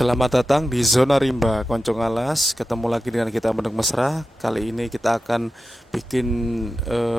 Selamat datang di Zona Rimba, Konco Alas. Ketemu lagi dengan kita Mendung Mesra. Kali ini kita akan bikin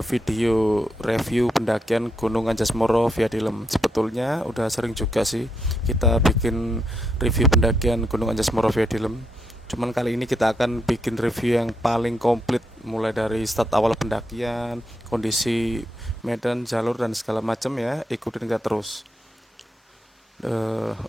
video review pendakian Gunung Anjas Moro via Dilem. Sebetulnya udah sering juga sih kita bikin review pendakian Gunung Anjas Moro via Dilem. Cuman kali ini kita akan bikin review yang paling komplit, mulai dari start awal pendakian, kondisi medan, jalur dan segala macam ya. Ikutin kita terus.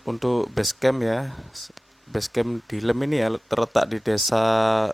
Untuk base camp ya, base camp Dilem ini ya terletak di desa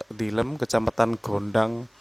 Dilem, kecamatan Gondang,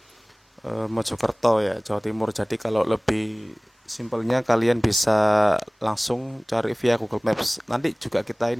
Mojokerto ya, Jawa Timur. Jadi kalau lebih simpelnya kalian bisa langsung cari via Google Maps. Nanti juga kita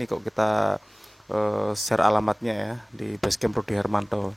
share alamatnya ya di base camp Rudi Hermanto.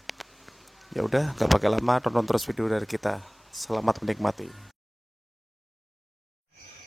Ya udah, gak pakai lama, tonton terus video dari kita. Selamat menikmati.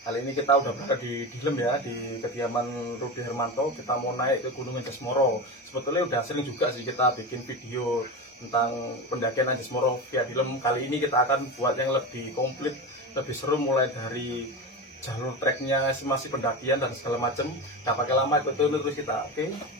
Kali ini kita udah berada di Dilem ya, di kediaman Rudi Hermanto. Kita mau naik ke Gunung Anjas Moro. Sebetulnya udah sering juga sih kita bikin video tentang pendakian Anjas Moro via Dilem. Kali ini kita akan buat yang lebih komplit, lebih seru, mulai dari jalur treknya, estimasi pendakian dan segala macam. Gak pakai lama, ikutin terus kita, oke?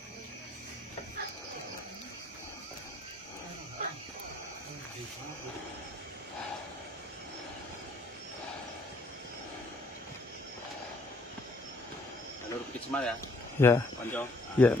Jalur Bukit Semar ya? Ya. Konco. Ya.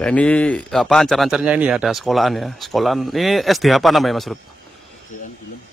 Ya ini apa ancar-ancarnya ini ada sekolahan ya. Sekolahan ini SD apa namanya Mas Rud?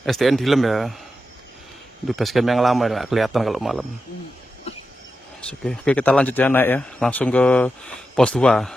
SDN Dilem ya. Di base camp yang lama ya, kelihatan kalau malam. Oke, kita lanjut ya naik ya. Langsung ke pos 2.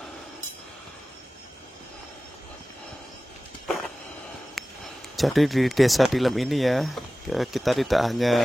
Jadi di desa Dilem ini ya, kita tidak hanya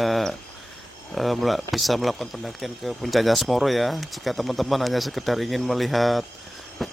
bisa melakukan pendakian ke puncak Anjas Moro ya. Jika teman-teman hanya sekedar ingin melihat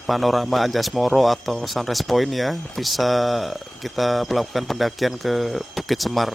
panorama Anjas Moro atau sunrise point ya, bisa kita melakukan pendakian ke Bukit Semar.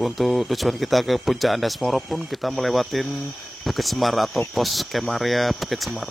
Untuk tujuan kita ke puncak Anjas Moro pun kita melewatin Bukit Semar atau pos camp area Bukit Semar.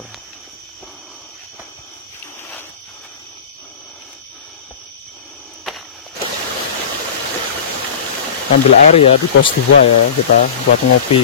Ambil air ya di pos 2 ya, kita buat ngopi.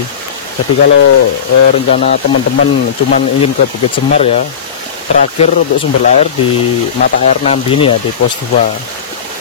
Jadi kalau rencana teman-teman cuman ingin ke Bukit Semar ya, terakhir untuk sumber air di mata air Nambi ini ya, di pos 2.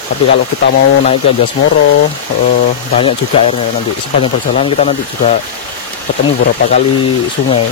Tapi kalau kita mau naik ke Anjas Moro, banyak juga airnya. Nanti sepanjang perjalanan kita nanti juga ketemu beberapa kali sungai.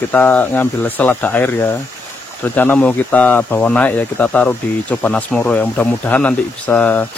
Kita ngambil selada air ya. Rencana mau kita bawa naik ya, kita taruh di Coban Asmoro ya. Mudah-mudahan nanti bisa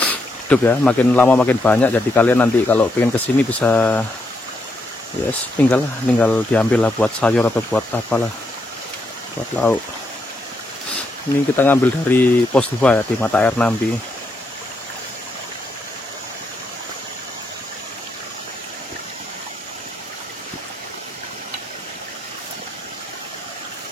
hidup ya, makin lama makin banyak. Jadi kalian nanti kalau pengen kesini bisa yes, tinggal diambil lah buat sayur atau buat apalah, buat lauk. Ini kita ngambil dari pos 2 ya, di mata air Nambi.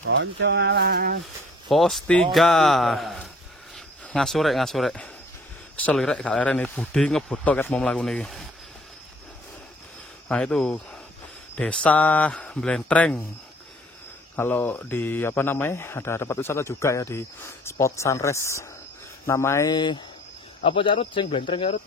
Konco Alas. Pos 3. Ngasurek. Selirek gak leren nih, budi ngeboto ket mau melakukan ini. Nah itu desa Blentreng. Kalau di apa namanya, ada tempat wisata juga ya di spot sunrise. Namanya apa Carut sing Blentreng Carut?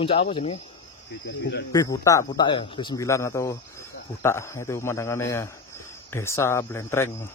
Puncak apa jenenge? Buta ya, B9 atau Buta. Itu pemandangannya ya. Desa Blentreng.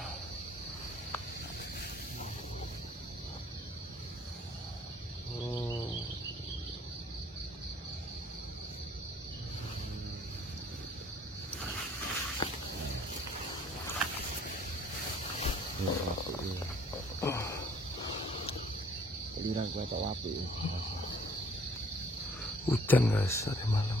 Hujan guys, hari malam.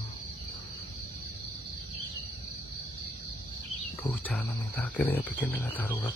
Kehujanan itu akhirnya bikin tengah darurat.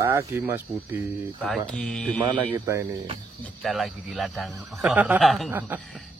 Pagi Mas Budi. Pagi. Di mana kita ini? Kita lagi di ladang orang.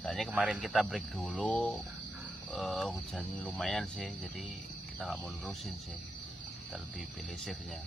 Soalnya kemarin kita break dulu, hujan lumayan sih, jadi kita nggak mau nerusin sih. Kita lebih pilih safe-nya.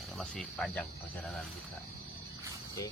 Karena masih panjang perjalanan kita. Oke.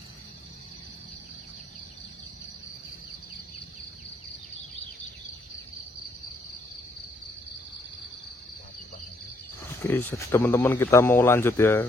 Oke, jadi teman-teman kita mau lanjut ya.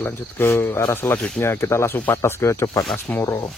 Lanjut ke arah selanjutnya, kita langsung patas ke Coban Asmoro.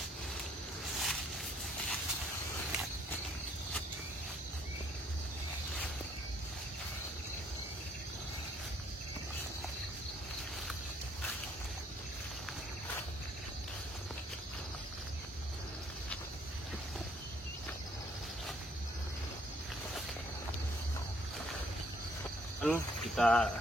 Kita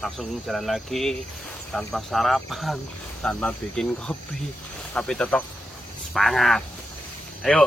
langsung jalan lagi tanpa sarapan, tanpa bikin kopi, tapi tetap semangat. Ayo.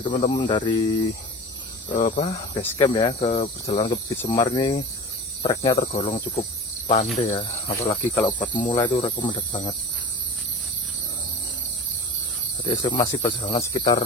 Teman-teman dari base camp ya ke perjalanan ke Bukit Semar ini treknya tergolong cukup pandai ya, apalagi kalau buat pemula itu rekomendasi banget. Jadi masih perjalanan sekitar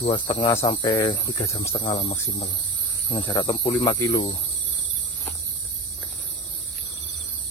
2,5 sampai 3,5 jam lah maksimal dengan jarak tempuh 5 kilo.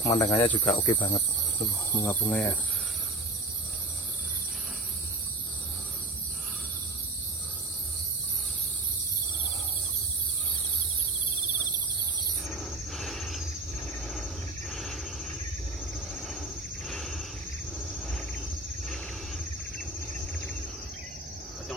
Pemandangannya juga oke banget, bunga-bunga ya.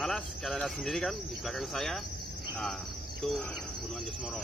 Alas, kalian lihat sendiri kan di belakang saya. Nah, itu Gunung Anjas-Moro.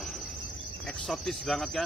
Eksotis banget kan?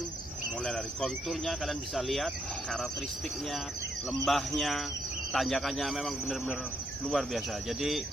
Mulai dari konturnya kalian bisa lihat, karakteristiknya, lembahnya, tanjakannya memang benar-benar luar biasa. Jadi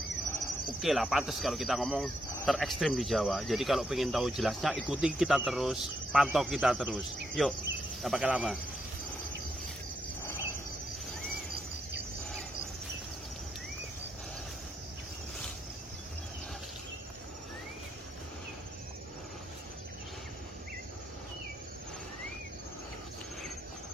oke lah, pantas kalau kita ngomong terekstrim di Jawa. Jadi kalau pengen tahu jelasnya, ikuti kita terus, pantau kita terus. Yuk, gak pakai lama.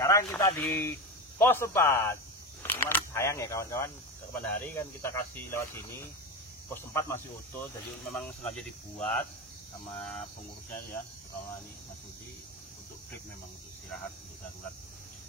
Sekarang kita di pos 4. Cuman sayang ya kawan-kawan, kapan hari kan kita kasih lewat sini. Pos 4 masih utuh, jadi memang sengaja dibuat sama pengurusnya ya, terutama ini Mas Budi, untuk break, memang untuk istirahat, untuk darurat.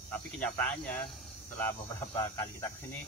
Tapi kenyataannya setelah beberapa kali kita kesini,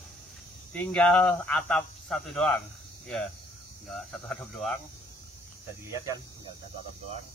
tinggal atap satu doang, ya, nggak satu atap doang. Bisa dilihat kan, tinggal satu atap doang.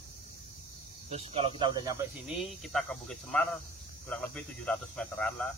Terus kalau kita udah nyampe sini, kita ke Bukit Semar kurang lebih 700 meteran lah,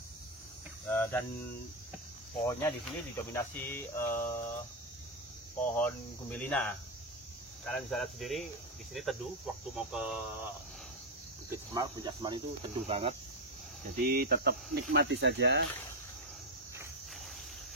dan pohonnya di sini didominasi pohon gumbelina. Kalian bisa lihat sendiri di sini teduh. Waktu mau ke Bukit Semar, Puncak Semar itu teduh banget. Jadi tetap nikmati saja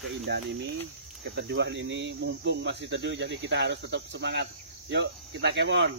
keindahan ini, keteduhan ini. Mumpung masih teduh, jadi kita harus tetap semangat. Yuk kita kemon.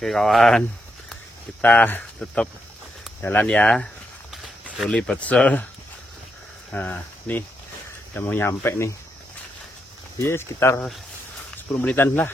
Oke kawan, kita tetap jalan ya, slowly but sure. Nah, nih udah mau nyampe nih. Jadi sekitar 10 menitan lah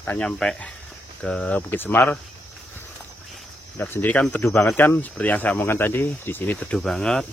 kita nyampe ke Bukit Semar. Lihat sendiri kan teduh banget kan, seperti yang saya omongkan tadi. Di sini teduh banget,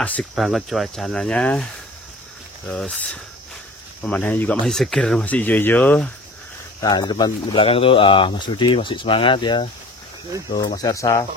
asik banget cuacanya. Terus pemandangannya juga masih seger, masih hijau-hijau. Nah di depan, di belakang tuh Mas Rudi masih semangat ya. Tuh Mas Ersa.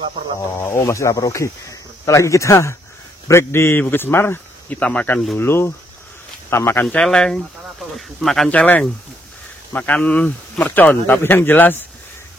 Oh masih lapar, oke. Setelah lagi kita break di Bukit Semar, kita makan dulu. Kita makan celeng, makan mercon, tapi yang jelas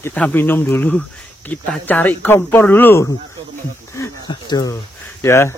kita minum dulu, kita cari kompor dulu. Aduh, ya,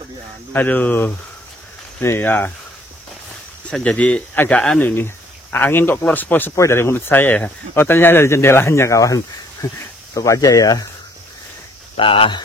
aduh, nih ya, saya jadi agak anu nih, angin kok keluar sepoi-sepoi dari mulut saya ya. Oh ternyata dari jendelanya kawan, tutup aja ya. Kita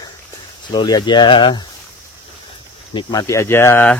slowly aja, nikmati aja.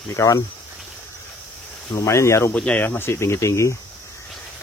Ini kawan, lumayan ya rumputnya ya, masih tinggi-tinggi.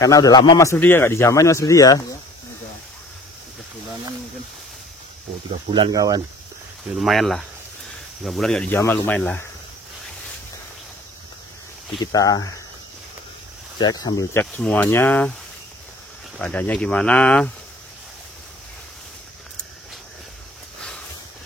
Karena udah lama Mas Rudi ya, nggak dijamah Mas Rudi ya. Iya, udah 3 bulanan mungkin. Oh 3 bulan kawan, ya, lumayan lah. 3 bulan nggak dijamah lumayan lah. Jadi kita cek, sambil cek semuanya, badannya gimana.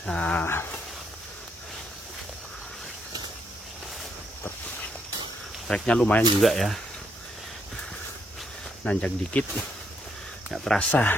Nah, treknya lumayan juga ya, nanjak dikit nggak terasa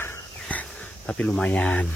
tapi lumayan.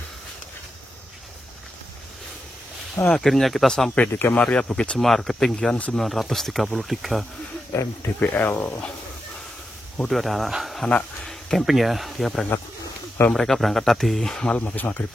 Akhirnya kita sampai di Kemaria Bukit Semar, ketinggian 933 mdpl. Udah ada anak camping ya, dia berangkat, mereka berangkat tadi malam habis maghrib.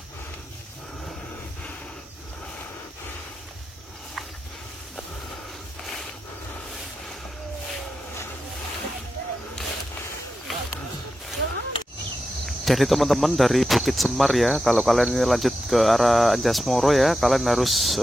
Jadi teman-teman dari Bukit Semar ya, kalau kalian ini lanjut ke arah Anjasmoro ya, kalian harus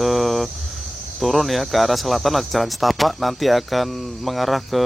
turun ya ke arah selatan, ada jalan setapak, nanti akan mengarah ke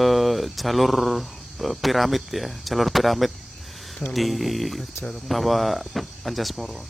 jalur piramid ya, jalur piramid di bawah Anjasmoro.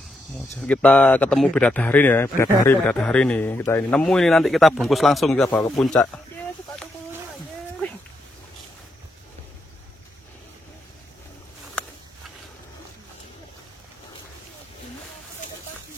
Kita ketemu bidadari ya, bidadari nih, kita ini nemu ini, nanti kita bungkus langsung kita bawa ke puncak.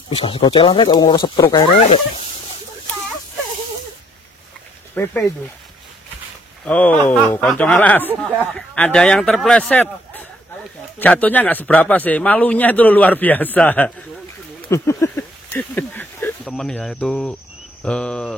Bisa sekocelan rek, wong loro setruk kae rek. PP itu. Oh, koncong alas. Ada yang terpleset. Jatuhnya nggak seberapa sih, malunya itu luar biasa. Temen ya, itu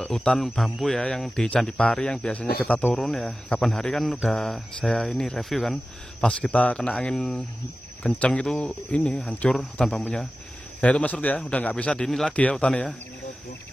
hutan bambu ya yang di Candi Pari yang biasanya kita turun ya. Kapan hari kan udah saya ini review kan, pas kita kena angin kenceng itu ini hancur hutan bambunya. Ya itu Mas Rudi ya, udah nggak bisa di ini lagi ya hutannya ya.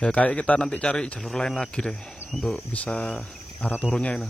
Ya kayak kita nanti cari jalur lain lagi deh untuk bisa arah turunnya ini.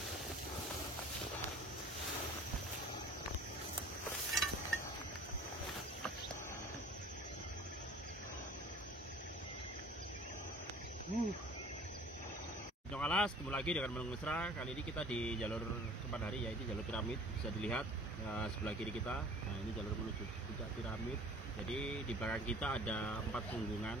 Alas, ketemu lagi dengan Menung Mesra. Kali ini kita di jalur Kemandari ya, ini jalur piramid, bisa dilihat ya, sebelah kiri kita. Nah ini jalur menuju puncak piramid. Jadi di belakang kita ada 4 punggungan,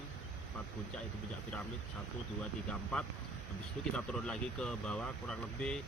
4 puncak itu puncak piramid, 1, 2, 3, 4. Habis itu kita turun lagi ke bawah, kurang lebih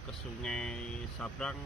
ke Sungai Sabrang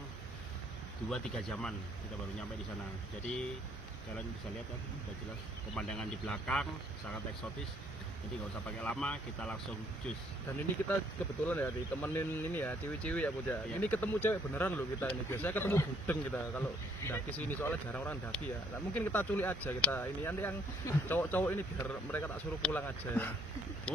2-3 jaman kita baru nyampe di sana. Jadi kalian bisa lihat kan, sudah jelas pemandangan di belakang sangat eksotis. Jadi nggak usah pakai lama, kita langsung cus. Dan ini kita kebetulan ya ditemenin ini ya, cewek-cewek ya Bunda. Ini ketemu cewek beneran loh kita ini. Biasanya ketemu budeng kita kalau daki sini, soalnya jarang orang daki ya. Nah, mungkin kita culik aja kita ini, nanti yang cowok-cowok ini biar mereka tak suruh pulang aja ya.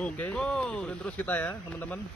Oke, ikutin terus kita ya teman-teman.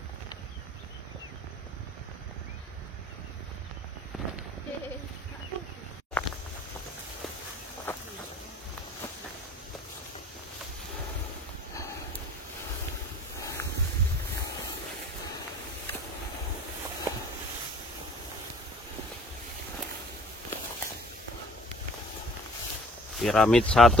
Piramid 1,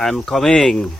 I'm coming.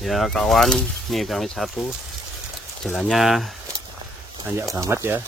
Ya kawan, ini piramid 1. jalannya banyak banget ya.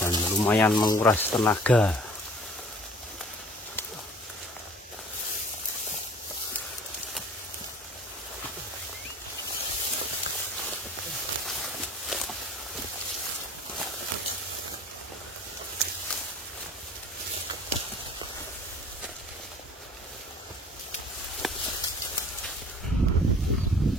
Dan lumayan menguras tenaga.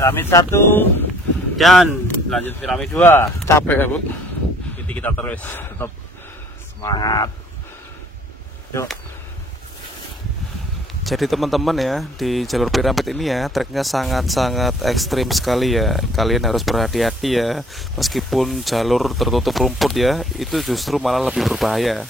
Piramid 1 dan lanjut piramid 2. Capek ya, Bu. Kita terus tetap semangat. Yuk. Jadi teman-teman ya, di jalur piramid ini ya, treknya sangat-sangat ekstrim sekali ya. Kalian harus berhati-hati ya. Meskipun jalur tertutup rumput ya, itu justru malah lebih berbahaya.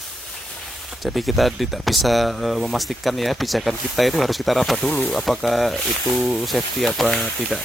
Jadi kita tidak bisa memastikan ya, pijakan kita itu harus kita raba dulu apakah itu safety apa tidak.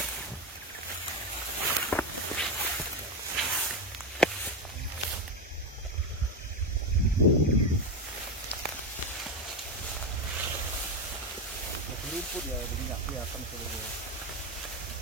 Rumput ya, jadi nggak kelihatan sebenarnya.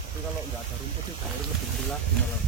Tapi kalau nggak ada rumput itu baru lebih jelas malah.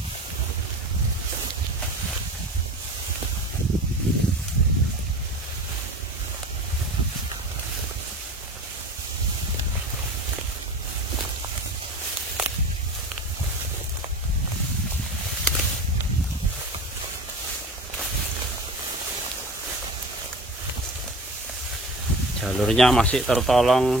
Jalurnya masih tertolong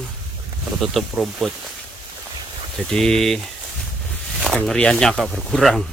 tertutup rumput, jadi kengeriannya agak berkurang.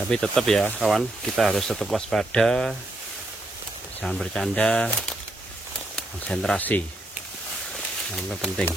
Tapi tetap ya kawan, kita harus tetap waspada, jangan bercanda, konsentrasi yang penting.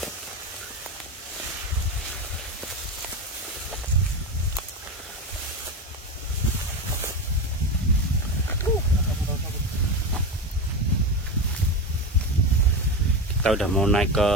Kita udah mau naik ke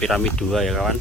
piramid 2 ya kawan.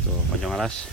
Tuh Ponjong Alas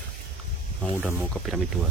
udah mau ke piramid 2.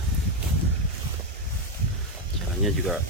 Jalannya juga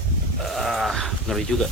ngeri juga.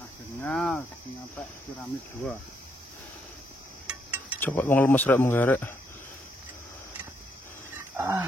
Akhirnya nyampe piramid 2. Coba mau lemes rek menggarek.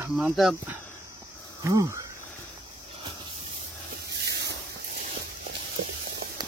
Mantap.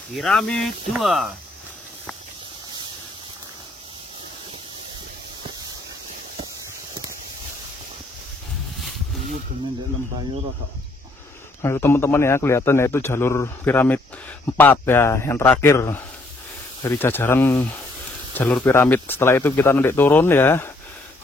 Piramid 2. Nah, itu teman-teman ya, kelihatan ya itu jalur piramid 4 ya, yang terakhir dari jajaran jalur piramid. Setelah itu kita nanti turun ya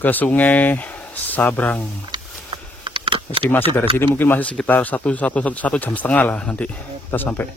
ke Sungai Sabrang. Estimasi dari sini mungkin masih sekitar 1 jam setengah lah nanti kita sampai.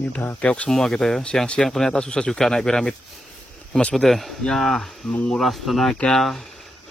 Ini udah keok semua gitu ya. Siang-siang ternyata susah juga naik piramid. Ya, Mas Bud ya? Ya, menguras tenaga,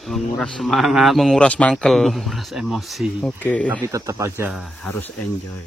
menguras semangat, menguras mangkel, menguras emosi. Oke. Tapi tetap aja harus enjoy.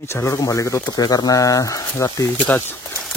Ini jalur kembali ketutup ya, karena tadi kita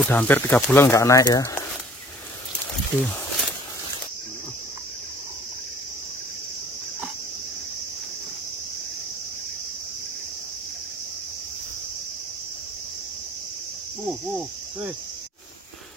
udah hampir 3 bulan nggak naik ya. Tuh.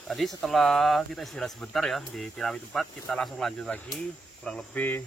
Tadi setelah kita istirahat sebentar ya di piramid 4, kita langsung lanjut lagi kurang lebih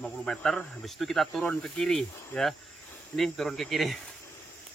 50 meter. Habis itu kita turun ke kiri ya. Ini turun ke kiri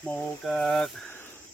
mau ke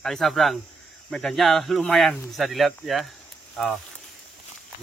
Kali Sabrang. Medannya lumayan bisa dilihat ya. Oh,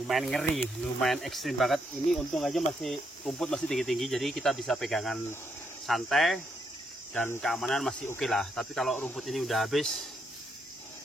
lumayan ngeri, lumayan ekstrim banget. Ini untung aja masih rumput masih tinggi-tinggi, jadi kita bisa pegangan santai dan keamanan masih oke lah. Tapi kalau rumput ini udah habis,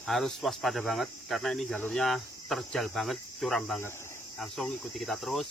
harus waspada banget karena ini jalurnya terjal banget, curam banget. Langsung ikuti kita terus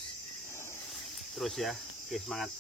ya. Oke, semangat.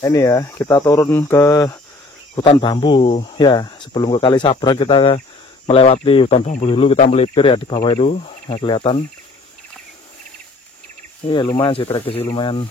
Ini ya, kita turun ke hutan bambu ya. Sebelum ke Kali Sabrang kita melewati hutan bambu dulu, kita melipir ya di bawah itu. Nah, kelihatan. Iya, lumayan sih trek sih, lumayan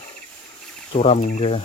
curam ya.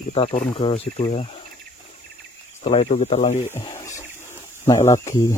Kita turun ke situ ya. Setelah itu kita lagi naik lagi.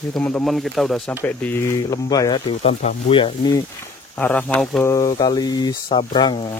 Ini teman-teman, kita udah sampai di lembah ya, di hutan bambu ya. Ini arah mau ke Kali Sabrang.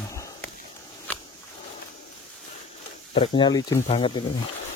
Treknya licin banget ini.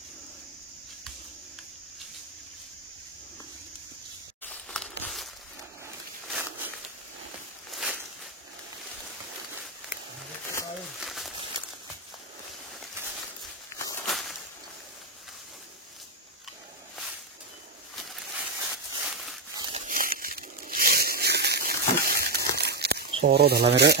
Soro dalam rek.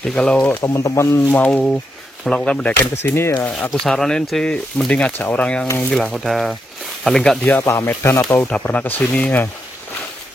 Jadi kalau teman-teman mau melakukan pendakian ke sini ya, aku saranin sih mending ajak orang yang inilah udah paling nggak dia paham medan atau udah pernah ke sini ya.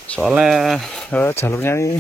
Soalnya jalurnya ini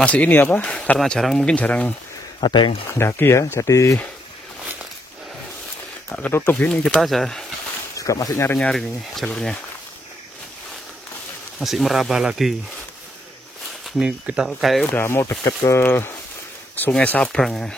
masih ini apa? Karena mungkin jarang ada yang mendaki ya. Jadi ketutup ini, kita aja juga masih nyari-nyari nih jalurnya, masih meraba lagi. Ini kita kayak udah mau deket ke Sungai Sabrang ya.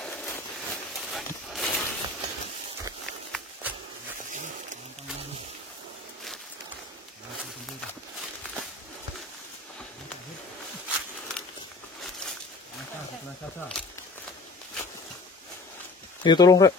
Ini tolong rek.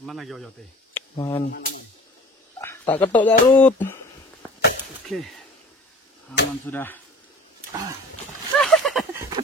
Mana yoyote? Man. Tak ketok Jarut. Oke, aman sudah.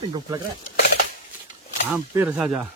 Tinggal belakang. Hampir saja.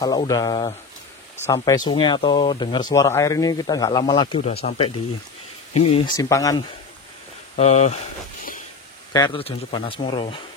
Kalau udah sampai sungai atau dengar suara air ini, kita nggak lama lagi udah sampai di ini simpangan air terjun Subanasmoro.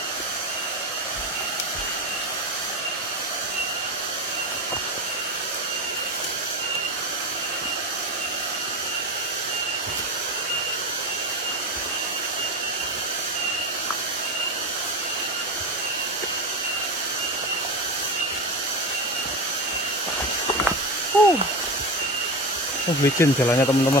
Licin jalannya teman-teman.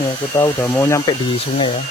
Ya, kita udah mau nyampe di sungai ya.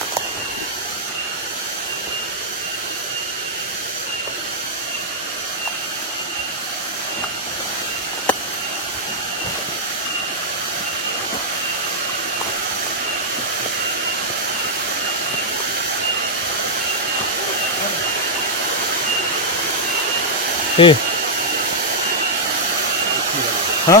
Hah?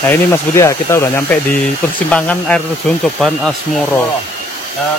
Nah ini Mas Budi ya, kita udah nyampe di persimpangan air terjun Coban Asmoro.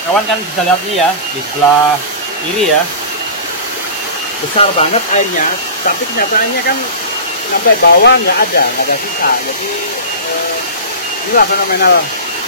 Kawan kan bisa lihat nih ya, di sebelah kiri ya, besar banget airnya, tapi kenyataannya kan sampai bawah nggak ada sisa. Jadi inilah fenomenal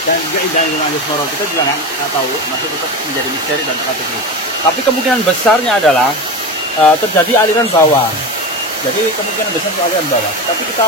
dan juga indah Gunung Asmoro. Kita juga nggak tahu, masih tetap menjadi misteri dan teka-teki. Tapi kemungkinan besarnya adalah terjadi aliran bawah. Jadi kemungkinan besar itu aliran bawah. Tapi kita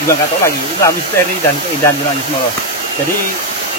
juga nggak tahu lagi. Inilah misteri dan keindahan Gunung Asmoro. Jadi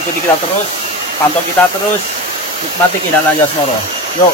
ikuti kita terus, pantau kita terus, nikmati keindahan Asmoro. Yuk.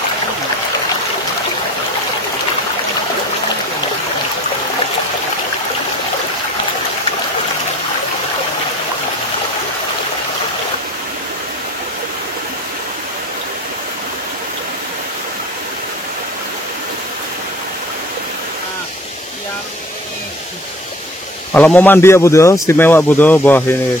Kalau mau mandi ya Bud, istimewa Bud, wah ini.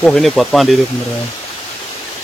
Wah ini buat mandi itu beneran.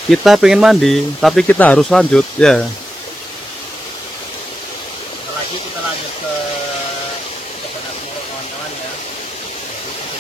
Kita pengen mandi, tapi kita harus lanjut ya. Lagi kita lanjut ke Coban Asmoro kawan-kawan ya.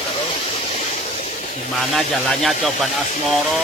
Terus gimana jalannya Coban Asmoro,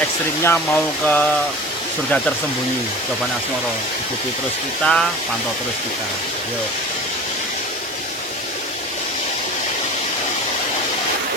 ekstrimnya mau ke surga tersembunyi Coban Asmoro. Ikuti terus kita, pantau terus kita. Yuk.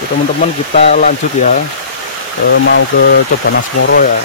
Teman-teman kita lanjut ya, mau ke Coban Asmoro ya.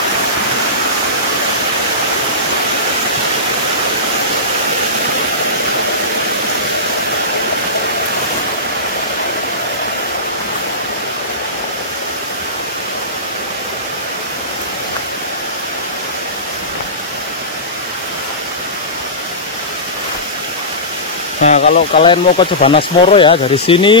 Nah kalau kalian mau ke Coban Asmoro ya, dari sini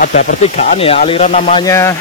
ada pertigaan ya, aliran namanya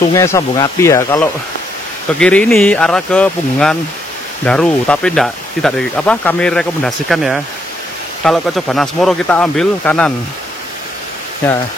Sungai Sambungati ya. Kalau ke kiri ini arah ke Punggungan Daru, tapi tidak kami rekomendasikan ya. Kalau ke Coban Asmoro kita ambil kanan ya.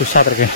Susah terkini.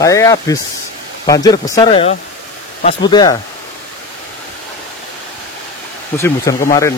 Kayak habis banjir besar ya, Mas Bud ya. Musim hujan kemarin.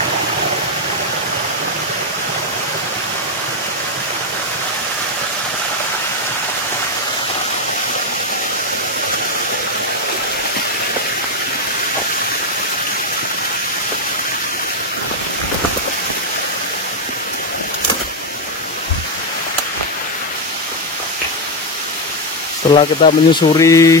Setelah kita menyusuri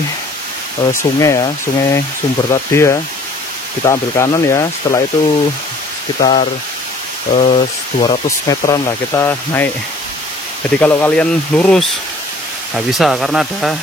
sungai ya, sungai sumber tadi ya, kita ambil kanan ya. Setelah itu sekitar 200 meteran lah kita naik Jadi kalau kalian lurus nggak bisa karena ada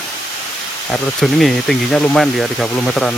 air terjun ini, tingginya lumayan dia 30 meteran.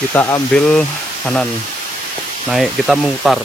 Kita ambil kanan, naik, kita memutar.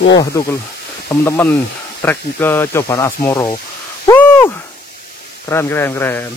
Wah, tuh teman-teman trek ke Coban Asmoro. Keren, keren, keren.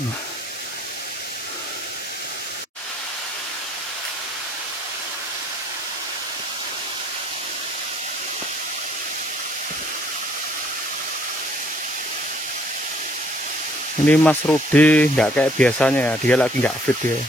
Ini Mas Rudi nggak kayak biasanya ya, dia lagi nggak fit ya.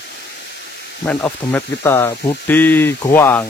Man of the match kita, Budi Goang.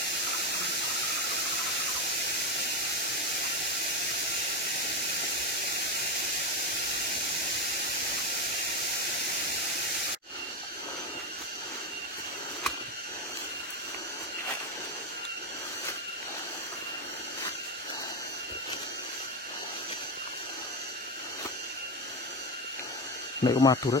Naik ke Madura.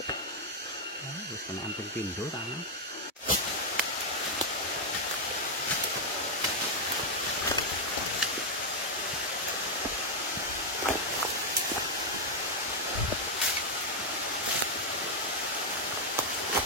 Wis kena amping pindho tangan.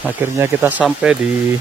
Akhirnya kita sampai di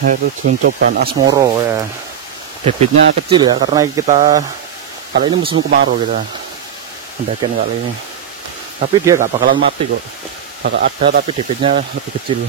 air terjun Coban Asmoro ya. Debitnya kecil ya karena kita kali ini musim kemarau kita pendakian kali ini. Tapi dia gak bakalan mati kok, bakal ada tapi debitnya lebih kecil.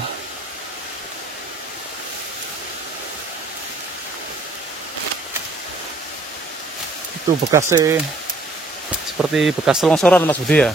Itu bekasnya seperti bekas longsoran Mas Budi ya?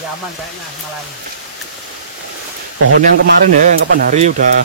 Ya aman kayaknya malam. Pohon yang kemarin ya, yang kapan hari udah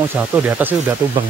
mau jatuh di atas itu udah tumbang.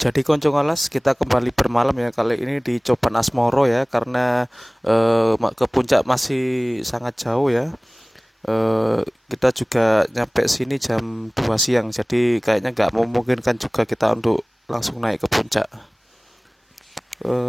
Jadi konco ngalas, kita kembali bermalam ya kali ini di Coban Asmoro ya, karena ke puncak masih sangat jauh ya. Kita juga nyampe sini jam 2 siang, jadi kayaknya nggak memungkinkan juga kita untuk langsung naik ke puncak.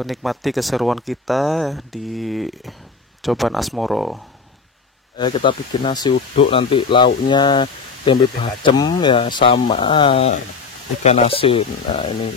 Nikmati keseruan kita di Coban Asmoro. Kita bikin nasi uduk, nanti lauknya tempe bacem ya sama ikan asin. Nah ini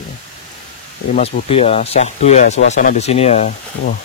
Mas Budi ya, syahdu ya suasana di sini ya. Wah.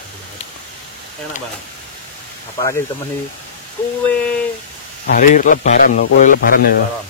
Enak banget. Apalagi ditemani kue. Hari Lebaran loh, kue Lebaran ya. Lebaran.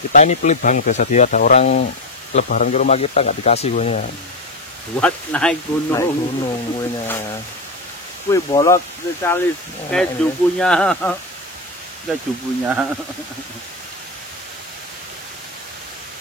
Kita ini pelit banget ya, jadi ada orang Lebaran ke rumah kita nggak dikasih kuenya. Buat naik gunung. Naik gunung kuenya. Kue bolot spesialis keju punya. Keju punya.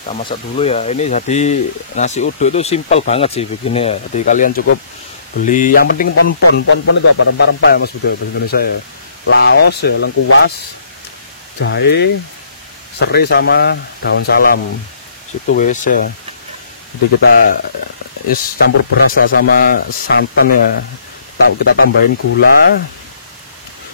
Kita masak dulu ya. Ini jadi nasi uduk itu simpel banget sih bikinnya. Jadi kalian cukup beli, yang penting pon itu apa, rempah-rempah ya Mas Budi bahasa Indonesia ya. Laos ya, lengkuas, jahe, serai sama daun salam. Situ wes ya. Jadi kita campur beras lah sama santan ya. Kita tambahin gula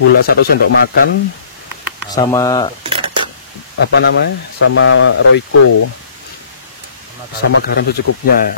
1 sendok makan sama apa namanya, sama Royco sama garam secukupnya.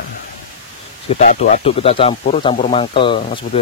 Kita aduk-aduk, kita campur mangkel Mas Budi.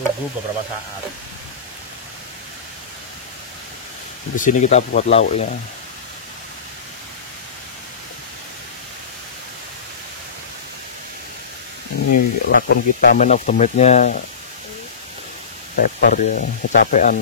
Tunggu beberapa saat. Di sini kita buat lauknya. Ini lakon kita, man of the match-nya Pepper ya, kecapean,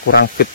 kurang fit.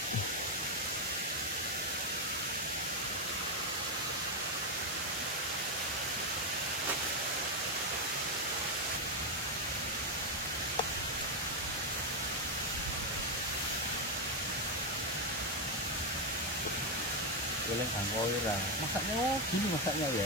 Boleh nganggo ora. Masaknya gini masaknya ya.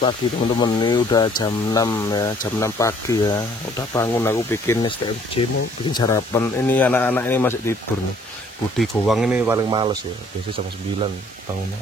Pagi teman-teman, ini udah jam 6 ya, jam 6 pagi ya. Udah bangun aku bikin STMJ, mau bikin sarapan. Ini anak-anak ini masih tidur nih. Budi Gowang ini paling males ya, biasanya jam 9 bangunnya.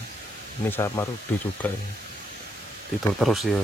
Ini sama Rudi juga ini. Tidur terus ya.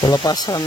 Pelepasan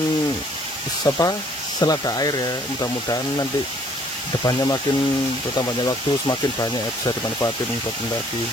selada air ya, mudah-mudahan nanti depannya makin bertambahnya waktu semakin banyak ya, bisa dimanfaatin buat mendaki.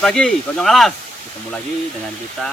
Pagi, Konyong Alas. Ketemu lagi dengan kita.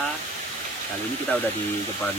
Kali ini kita udah di depan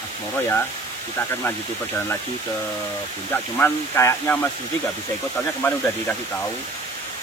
Asmoro ya. Kita akan lanjuti perjalanan lagi ke puncak. Cuman kayaknya Mas Rudi nggak bisa ikut, soalnya kemarin udah dikasih tahu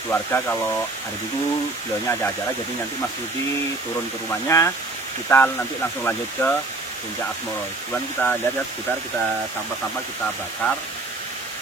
keluarga kalau hari Minggu beliaunya ada acara. Jadi nanti Mas Rudi turun ke rumahnya. Kita nanti langsung lanjut ke puncak Asmoro. Cuman kita lihat ya sekitar, kita sampah-sampah kita bakar.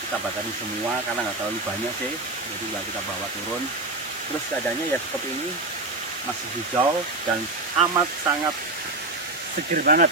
Kita bakarin semua karena nggak terlalu banyak sih. Jadi nggak kita bawa turun. Terus keadaannya ya seperti ini, masih hijau dan amat sangat seger banget.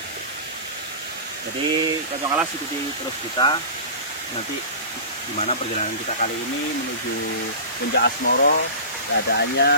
Jadi Konyong Alas ikuti terus kita nanti gimana perjalanan kita kali ini menuju puncak Asmoro. Keadaannya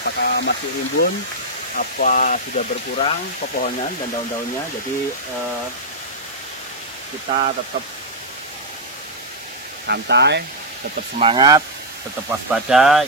apakah masih rimbun, apa sudah berkurang pepohonan dan daun-daunnya. Jadi kita tetap santai, tetap semangat, tetap waspada,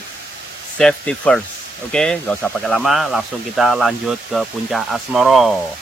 safety first. Oke, nggak usah pakai lama, langsung kita lanjut ke puncak Asmoro.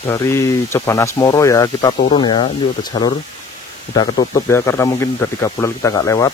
Dari Coban Asmoro ya, kita turun ya. Ini udah jalur udah ketutup ya, karena mungkin udah 3 bulan kita nggak lewat.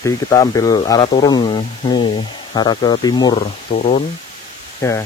Jadi kita ambil arah turun nih, arah ke timur turun ya.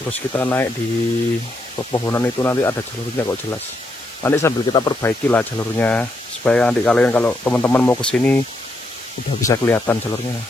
Terus kita naik di pepohonan itu, nanti ada jalurnya kok jelas. Nanti sambil kita perbaiki lah jalurnya, supaya nanti kalian kalau teman-teman mau kesini udah bisa kelihatan jalurnya.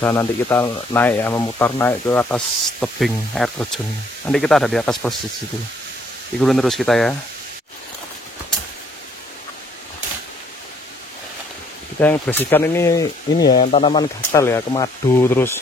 Dan nanti kita naik ya, memutar naik ke atas tebing air terjun. Nanti kita ada di atas persis itu. Ikutin terus kita ya. Kita yang bersihkan ini ya, tanaman gatal ya, kemadu, terus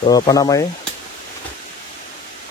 apa namanya?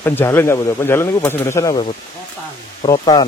Penjalin ya, betul. Penjalin itu bahasa Indonesia apa, Bud? Rotan. Rotan.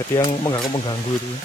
Jadi yang mengganggu itu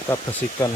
kita bersihkan.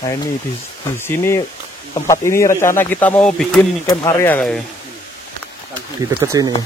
Nah ini di sini tempat ini rencana kita mau bikin camp area kayak di dekat sini.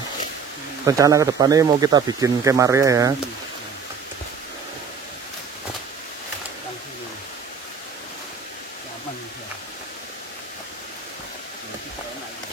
Rencana ke depannya mau kita bikin camp area ya.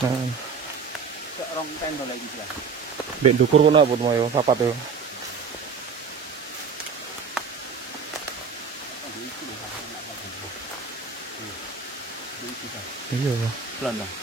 Nah, bek dukur kono apa mau yo papat yo.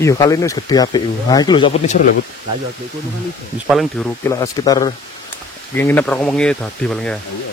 Iya kali ini wis gede apik iku. Ha iki lho saput nisor lho, Bud. Lah ya iki kono kan iso. Wis paling diruki lah sekitar nginep rong wengi dadi paling ya. Iya.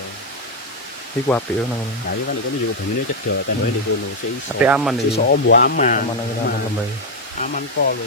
Iku apik yo nang ngono. Lah iya kan iki juga banyune cedhak tandane di kono, sik iso. Tapi aman iki. Iso ombo aman. Aman nang aman lembah. Aman pol.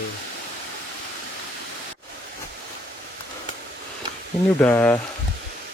Ini udah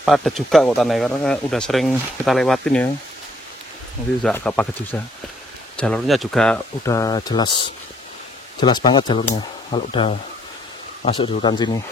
padat juga kok tanahnya, karena udah sering kita lewatin ya. Nanti udah agak padat juga. Jalurnya juga udah jelas banget jalurnya kalau udah masuk di hutan sini.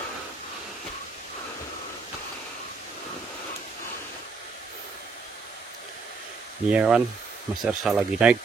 Iya kawan, Mas Ersa lagi naik.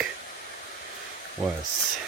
Was.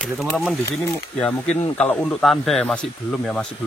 Jadi teman-teman di sini ya mungkin kalau untuk tanda ya masih belum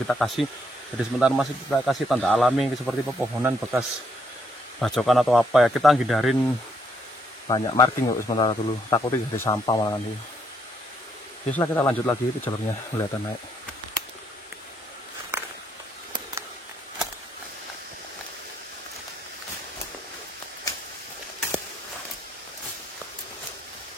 kita kasih. Jadi sementara masih kita kasih tanda alami seperti pepohonan bekas bacokan atau apa ya, kita hindarin banyak marking sementara dulu, takutnya jadi sampah malah nanti. Ya setelah kita lanjut lagi, itu jalurnya kelihatan naik.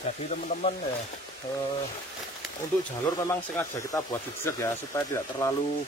Jadi teman-teman ya, untuk jalur memang sengaja kita buat zigzag ya, supaya tidak terlalu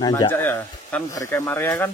nanjak ya. Kan dari Kemaria kan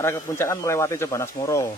arah ke puncak kan melewati Cobanas Moro.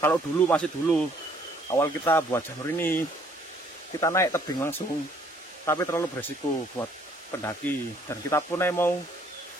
Kalau dulu masih dulu awal kita buat jalur ini, kita naik tebing langsung, tapi terlalu beresiko buat pendaki. Dan kita pun mau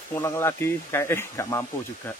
ngulang lagi kayak nggak mampu juga.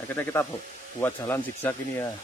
Akhirnya kita buat jalan zigzag ini ya,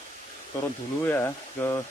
turun dulu ya ke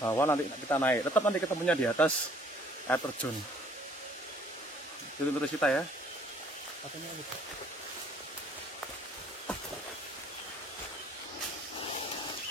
bawah, nanti kita naik. Tetap nanti ketemunya di atas air terjun. Itu terus kita ya.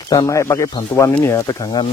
Kita naik pakai bantuan ini ya, pegangan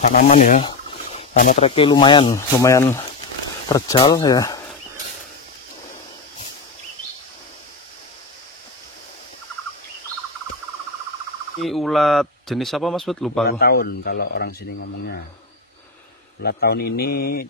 tanaman ya. Karena treknya lumayan terjal ya. Ini ulat jenis apa Mas Bud? Lupa. Ulat tahun kalau orang sini ngomongnya. Ulat tahun ini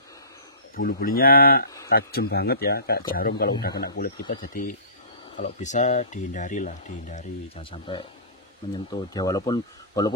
bulu-bulunya tajam banget ya, kayak jarum kalau udah kena kulit kita. Jadi kalau bisa dihindari, jangan sampai menyentuh dia. Walaupun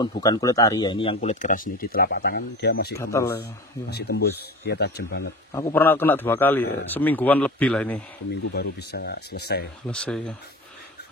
bukan kulit ari ya, ini yang kulit keras ini di telapak tangan dia masih gatal tembus, ya. masih tembus, dia tajam banget. Aku pernah kena 2 kali ya, semingguan lebih lah ini. Seminggu baru bisa selesai Ya.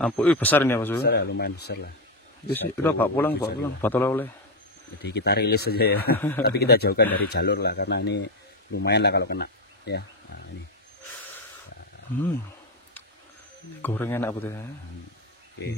Ampun, besar ini ya Mas Bud? Besar ya, lumayan besar lah. Udah bawa pulang, buat oleh-oleh. Jadi kita rilis saja ya. Tapi kita jauhkan dari jalur lah, karena ini lumayan lah kalau kena ya. Nah, ini. Goreng enak betul ya. Oke.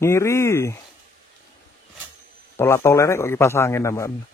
Ngiri. Tolerek kok kipas angin namanya.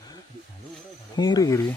Ngiri.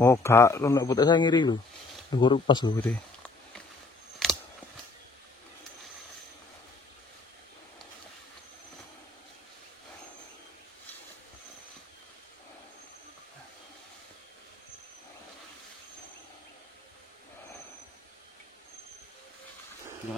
Oh gak, lu nak buat saya ngiri lu. Lu pas lu gitu.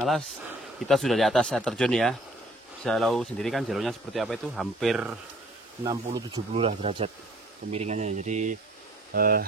Alas, kita sudah di atas air terjun ya. Bisa tahu sendiri kan jalurnya seperti apa, itu hampir 60-70 lah derajat kemiringannya. Jadi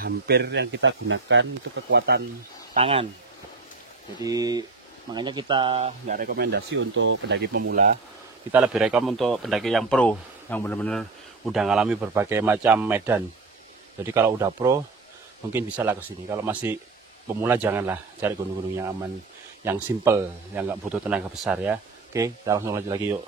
hampir yang kita gunakan itu kekuatan tangan. Jadi makanya kita nggak rekomendasi untuk pendaki pemula. Kita lebih rekom untuk pendaki yang pro, yang benar-benar udah ngalami berbagai macam medan. Jadi kalau udah pro mungkin bisa lah ke sini. Kalau masih pemula janganlah, cari gunung-gunung yang aman, yang simple, yang nggak butuh tenaga besar ya. Oke, kita langsung lanjut lagi yuk.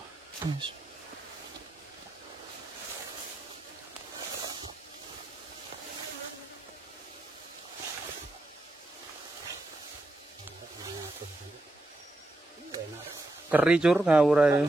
Keri cur ngawur ae.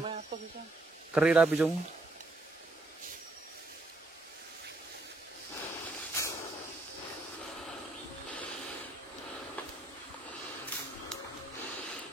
Keri tapi cung.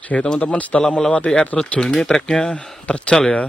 Jadi teman-teman, setelah melewati air terjun ini treknya terjal ya.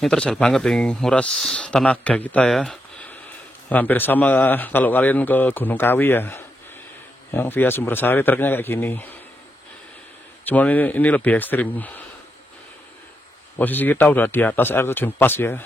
Ini terjal banget nih, nguras tenaga kita ya. Hampir sama kalau kalian ke Gunung Kawi ya, yang via Sumbersari treknya kayak gini. Cuman ini lebih ekstrim. Posisi kita udah di atas air terjun pas ya.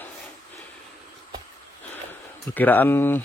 Perkiraan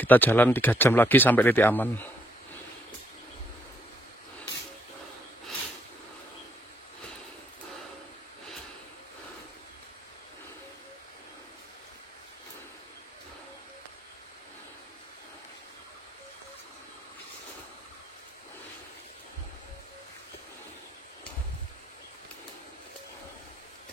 kita jalan 3 jam lagi sampai titik aman.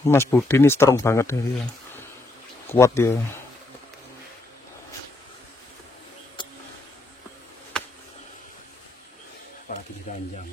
Mas Budi ini strong banget ya, kuat ya. Apalagi diranjang.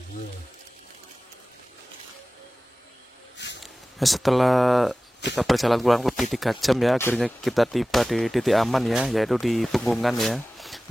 Setelah kita berjalan kurang lebih 3 jam ya, akhirnya kita tiba di titik aman ya, yaitu di Punggungan ya.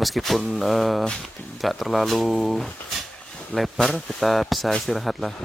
Meskipun nggak terlalu lebar, kita bisa istirahat lah.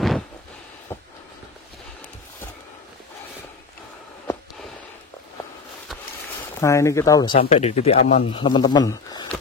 Nah, ini kita udah sampai di titik aman teman-teman,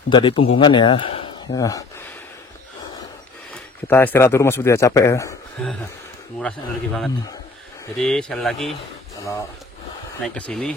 udah di Punggungan ya. Kita istirahat dulu, Mas Budi ya, capek ya. Nguras energi banget. Jadi sekali lagi kalau naik ke sini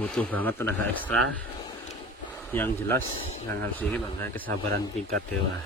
butuh banget tenaga ekstra. Yang jelas yang harus diingat adalah kesabaran tingkat dewa.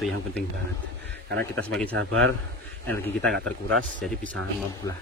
Itu yang penting banget. Karena kita semakin sabar, energi kita nggak terkuras, jadi bisa mampu lah,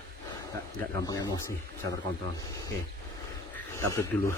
nggak gampang emosi, bisa terkontrol. Oke, kita break dulu.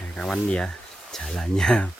Ya, kawan ya, jalannya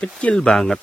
kecil banget.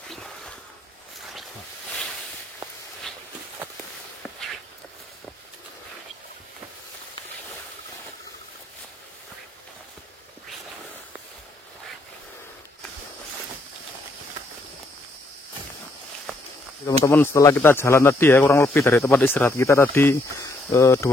Teman-teman, setelah kita jalan tadi ya, kurang lebih dari tempat istirahat kita tadi 250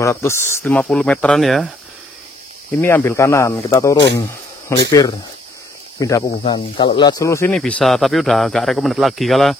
meteran ya. Ini ambil kanan, kita turun, melipir, pindah Punggungan. Kalau lewat Sulu sini bisa, tapi udah agak recommended lagi. Kalau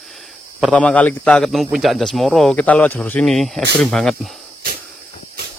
pertama kali kita ketemu puncak Anjas-Moro, kita lewat jalur sini, ekstrim banget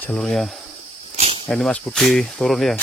jalurnya. Nah, ini Mas Budi turun ya.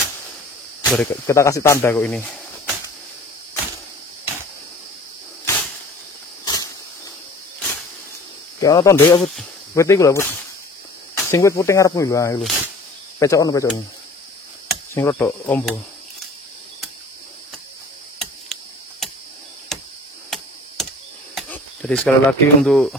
Kita kasih tanda kok ini. Kayak ana tandha ya, Bud. Wit iku lho, Bud. Sing wit putih ngarepmu lho, lho. Pecokon. Sing rodok ombo. Jadi sekali lagi untuk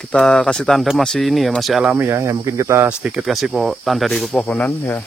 kita kasih tanda masih ini ya, masih alami ya. Ya mungkin kita sedikit kasih tanda di pepohonan ya.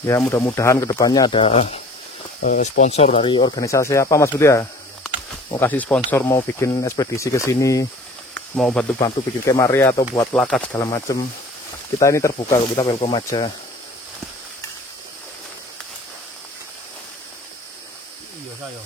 Ya mudah-mudahan kedepannya ada sponsor dari organisasi apa, Mas Budi ya? Mau kasih sponsor, mau bikin ekspedisi ke sini, mau bantu-bantu bikin kemaria atau buat plakat segala macem, kita ini terbuka, kita welcome aja. Iya saya.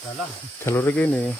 Jalan. Jalur ini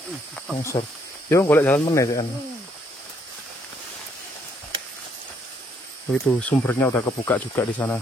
longsor. Yo golek jalan meneh kan. Itu sumbernya udah kebuka juga di sana.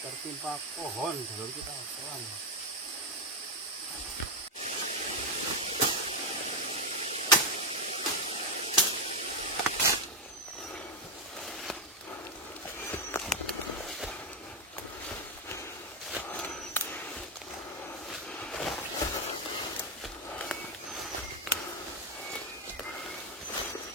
Tertimpa pohon jalur kita pelan.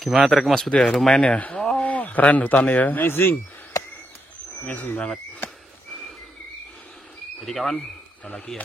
Gimana trek Mas Budi ya? Lumayan ya? Oh, Keren hutannya ya? amazing banget. Jadi kawan, sekali lagi ya,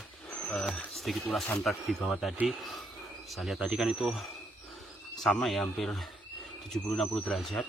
sedikit ulasan trek di bawah tadi. Saya lihat tadi kan itu sama ya, hampir 70-60 derajat.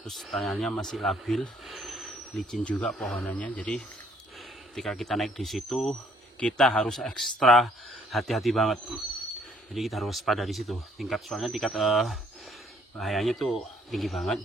Terus tanahnya masih labil, licin juga pohonannya. Jadi ketika kita naik di situ, kita harus ekstra hati-hati banget. Jadi kita harus pada di situ. Soalnya tingkat bahayanya tuh tinggi banget.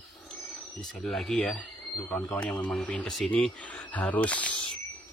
Jadi sekali lagi ya, untuk kawan-kawan yang memang pengen kesini harus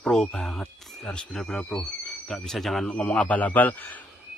pro banget, harus benar-benar pro. Gak bisa, jangan ngomong abal-abal,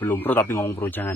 belum pro tapi ngomong pro, jangan.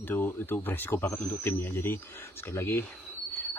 Itu beresiko banget untuk tim ya. Jadi sekali lagi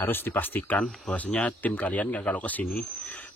harus dipastikan bahwasanya tim kalian kalau kesini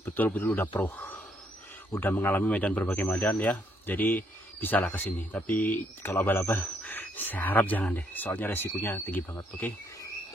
betul-betul udah pro, udah mengalami medan berbagai medan ya, jadi bisalah ke sini. Tapi kalau abal-abal saya harap jangan deh, soalnya resikonya tinggi banget. Oke,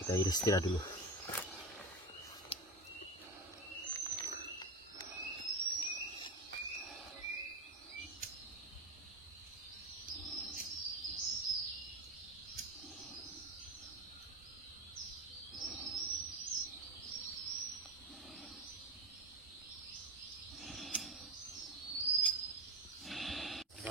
kita istirahat dulu.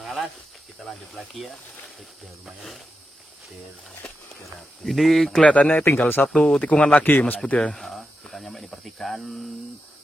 Alas, kita lanjut lagi ya. Ya lumayan ya. Ini kelihatannya tinggal satu tikungan lagi Mas Bud ya. Kita nyampe di pertigaan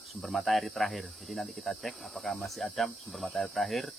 sumber mata air terakhir. Jadi nanti kita cek apakah masih ada sumber mata air terakhir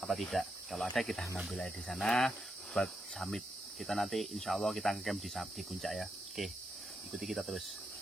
apa tidak. Kalau ada kita ngambil air di sana buat summit. Kita nanti insya Allah kita ngecamp di puncak ya. Oke, ikuti kita terus.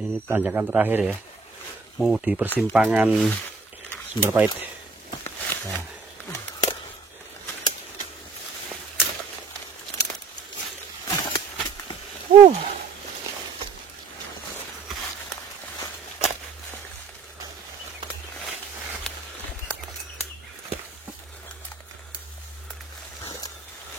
Ini tanjakan terakhir ya, mau di persimpangan Sumber Pahit. Nah.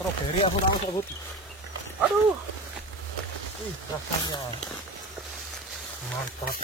Strawberry aku tahu sebut. Aduh. Ih, rasanya mantap.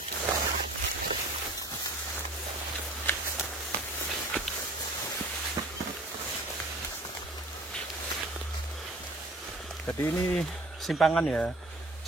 Jadi ini simpangan ya.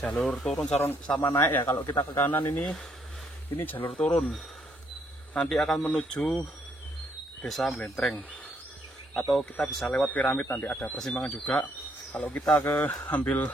Jalur turun sama naik ya. Kalau kita ke kanan ini jalur turun. Nanti akan menuju Desa Blentreng. Atau kita bisa lewat piramid, nanti ada persimpangan juga. Kalau kita ambil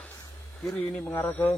kiri ini mengarah ke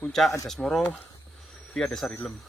puncak Anjasmoro via Desa Rilem.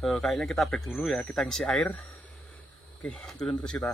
Kayaknya kita break dulu ya, kita ngisi air. Oke, ikutin terus kita.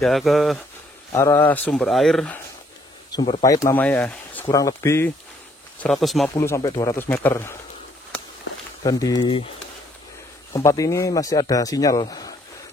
Ya, ke arah sumber air Sumber Pahit namanya, kurang lebih 150 sampai 200 meter. Dan di tempat ini masih ada sinyal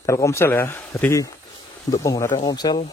Telkomsel ya. Jadi untuk pengguna Telkomsel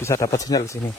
bisa dapat sinyal di sini.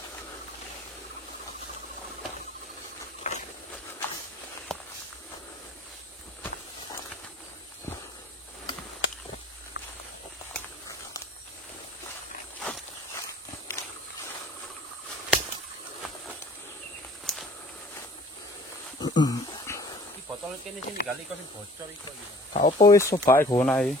Botol kene sing digali kok sing bocor iku. Apa wis cobae gonae.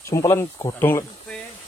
Sumpelan godhong.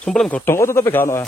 Sumpelan godhong oh tetep gak ono.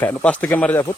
Kayak no plastik mari cabut.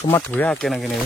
Tomat duwe akeh nang kene.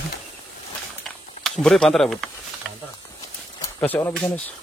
Sumbere banter ya, Bud? Banter. Kasih ono pisan wis.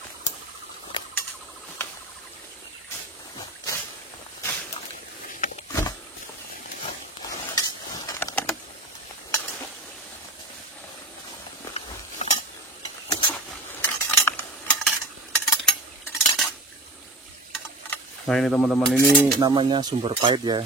Nah ini teman-teman, ini namanya Sumber Pahit ya.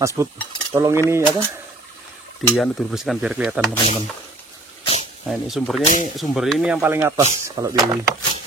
Mas Bud, tolong ini apa? Dibersihkan biar kelihatan teman-teman. Nah ini sumber ini yang paling atas kalau di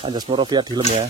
Anjasmoro via Rilem ya.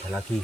Ada lagi.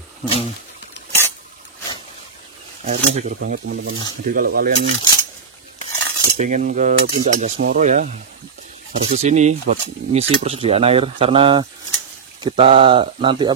Airnya segar banget teman-teman. Jadi kalau kalian pengen ke puncak Anjasmoro ya harus ke sini buat ngisi persediaan air, karena kita nanti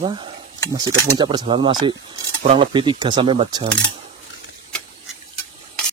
masih ke puncak, perjalanan masih kurang lebih 3-4 jam.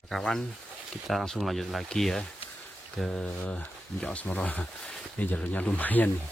Kawan, kita langsung lanjut lagi ya ke puncak Anjasmoro. Ini jalurnya lumayan nih,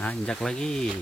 nanjak lagi.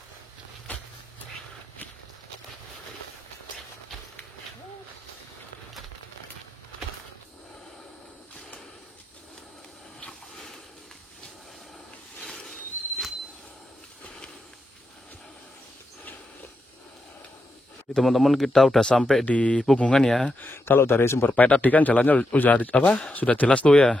Teman-teman, kita udah sampai di Punggungan ya. Kalau dari Sumber Pahit tadi kan jalannya sudah jelas tuh ya.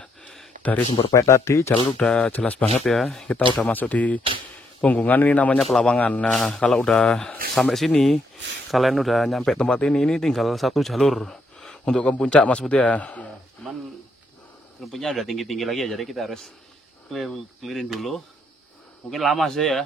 Dari Sumber Pahit tadi jalan udah jelas banget ya. Kita udah masuk di Punggungan, ini namanya Pelawangan. Nah, kalau udah sampai sini, kalian udah nyampe tempat ini tinggal satu jalur untuk ke puncak, Mas Putih ya. Ya, cuman rumputnya udah tinggi-tinggi lagi ya, jadi kita harus clearin dulu. Mungkin lama sih ya,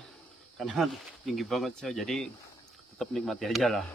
karena tinggi banget sih. Jadi tetap nikmati aja lah.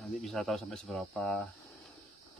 Nanti bisa tahu sampai seberapa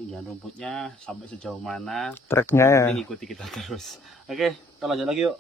tinggian rumputnya, sampai sejauh mana Treknya ya. Ini ikuti kita terus. Oke, kita lanjut lagi yuk.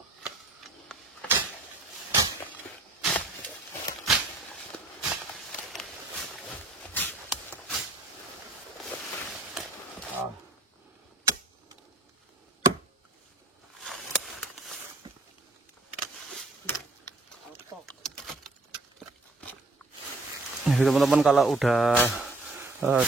Jadi teman-teman, kalau udah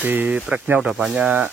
di treknya udah banyak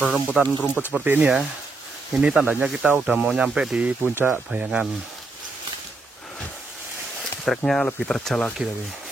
rumputan rumput seperti ini ya, ini tandanya kita udah mau nyampe di puncak Bayangan. Treknya lebih terjal lagi tapi.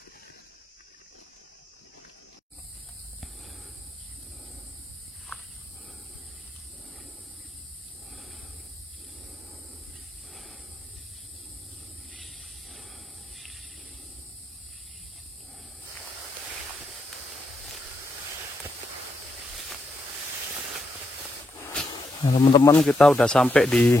Nah, teman-teman, kita udah sampai di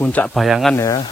puncak Bayangan ya.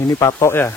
Ini patok ya.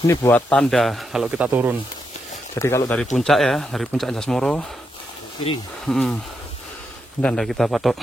Ini buat tanda kalau kita turun. Jadi kalau dari puncak ya, dari puncak Anjas-Moro, Kiri. tanda kita patok.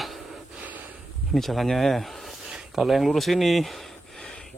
Ini jalannya ya. Kalau yang lurus ini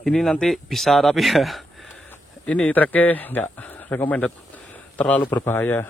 nanti bisa, tapi ya ini treknya nggak recommended, terlalu berbahaya.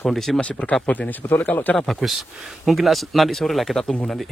Kondisi masih berkabut ini. Sebetulnya kalau cara bagus, mungkin nanti sore lah, kita tunggu nanti.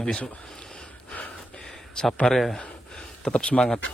Besok. Sabar ya, tetap semangat.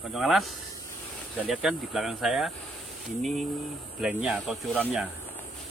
Konjong alas, bisa lihat kan di belakang saya, ini blanknya atau curamnya.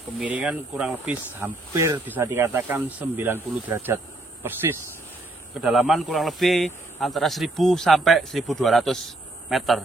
Kemiringan kurang lebih hampir bisa dikatakan 90 derajat persis. Kedalaman kurang lebih antara 1000 sampai 1200 meter.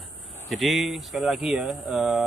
Jadi sekali lagi ya,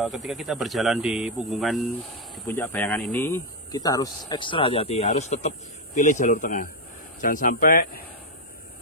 ketika kita berjalan di Punggungan, di puncak Bayangan ini, kita harus ekstra hati-hati, harus tetap pilih jalur tengah. Jangan sampai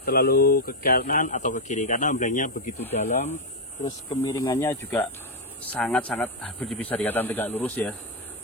terlalu ke kanan atau ke kiri, karena blanknya begitu dalam, terus kemiringannya juga sangat-sangat hampir bisa dikatakan tegak lurus ya.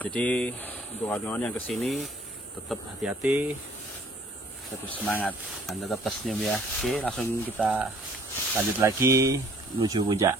Jadi untuk kawan-kawan yang kesini tetap hati-hati, tetap semangat dan tetap tersenyum ya. Oke, langsung kita lanjut lagi menuju puncak.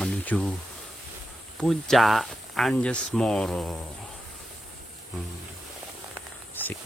Menuju puncak Anjas-Moro. Sik.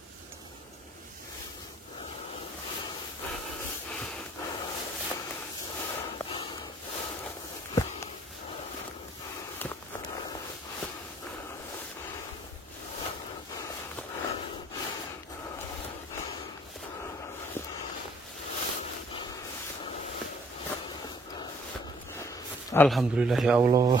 Alhamdulillah ya Allah.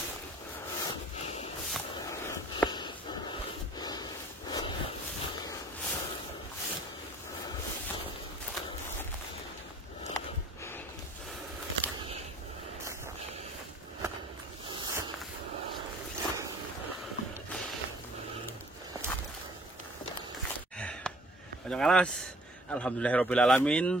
Panjang alas, alhamdulillahirobbilalamin.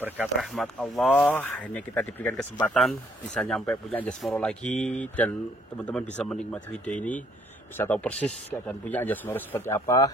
Berkat rahmat Allah, akhirnya kita diberikan kesempatan bisa nyampe puncak Anjas Moro lagi, dan teman-teman bisa menikmati video ini, bisa tahu persis keadaan puncak Anjas Moro seperti apa.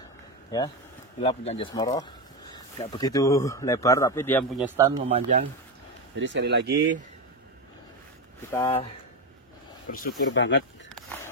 Ya, inilah puncak Anjas Moro. Nggak begitu lebar, tapi dia punya stand memanjang. Jadi sekali lagi kita bersyukur banget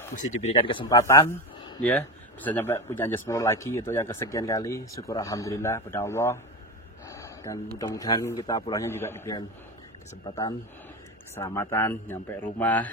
masih diberikan kesempatan, ya, bisa nyampe puncak Anjas Moro lagi. Itu yang kesekian kali. Syukur alhamdulillah pada Allah. Dan mudah-mudahan kita pulangnya juga diberikan kesempatan, keselamatan, nyampe rumah.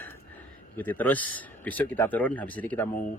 Ikuti terus, besok kita turun, habis ini kita mau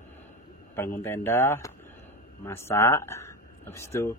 bangun tenda, masak, habis itu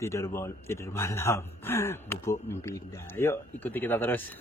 tidur malam, bubuk mimpi indah. Yuk ikuti kita terus.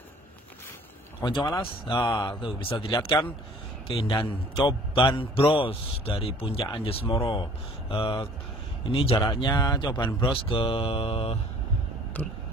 Konco alas, nah tuh bisa dilihat kan keindahan Coban Bros dari puncak Anjas Moro. Ini jaraknya Coban Bros ke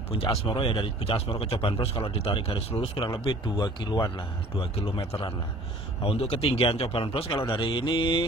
puncak Asmoro, ya, dari puncak Asmoro ke Coban Bros kalau ditarik garis lurus kurang lebih 2 kiloan lah, 2 kilometeran lah. Nah, untuk ketinggian Coban Bros kalau dari ini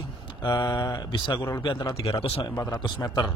bisa kurang lebih antara 300 sampai 400 meter.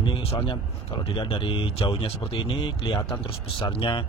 Ini soalnya kalau dilihat dari jauhnya seperti ini kelihatan, terus besarnya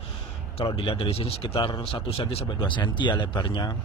kalau dilihat dari sini sekitar 1 cm sampai 2 cm ya lebarnya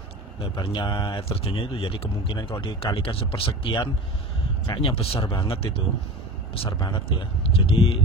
air terjunnya itu. Jadi kemungkinan kalau dikalikan sepersekian kayaknya besar banget itu, besar banget ya. Jadi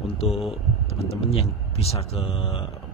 untuk teman-teman yang bisa ke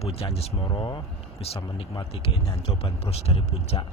puncak Anjas Moro bisa menikmati keindahan Coban Bros dari puncak.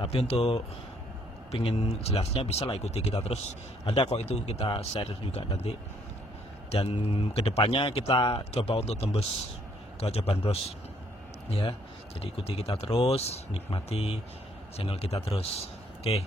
Tapi untuk pingin jelasnya bisa lah ikuti kita terus, ada kok itu kita share juga nanti. Dan kedepannya kita coba untuk tembus ke Coban Bros ya. Jadi ikuti kita terus, nikmati channel kita terus. Oke.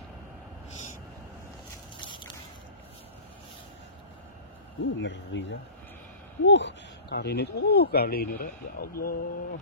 Ngeri ya. Kali ini ya Allah.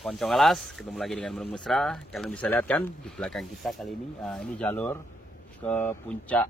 Koncong alas, ketemu lagi dengan Menung Mesra. Kalian bisa lihat kan di belakang kita kali ini. Nah, ini jalur ke puncak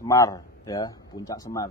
Semar ya, puncak Semar.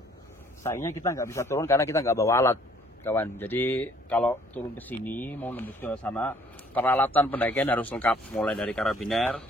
Sayangnya kita nggak bisa turun karena kita nggak bawa alat, kawan. Jadi kalau turun ke sini mau nembus ke sana, peralatan pendakian harus lengkap, mulai dari karabiner,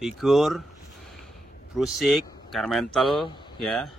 figur, brusik, karmentel, ya,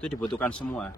itu dibutuhkan semua.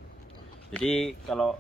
Jadi kalau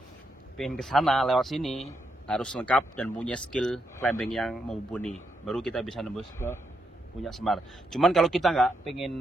pengen ke sana lewat sini harus lengkap dan punya skill climbing yang mumpuni, baru kita bisa nembus ke puncak Semar. Cuman kalau kita nggak pengen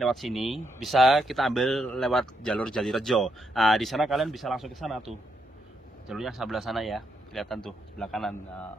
lewat sini, bisa kita ambil lewat jalur Jatirejo. Nah, di sana kalian bisa langsung ke sana tuh. Jalurnya sebelah sana ya, kelihatan tuh sebelah kanan. Nah,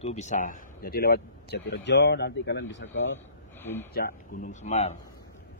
itu bisa. Jadi lewat Jatirejo nanti kalian bisa ke puncak Gunung Semar.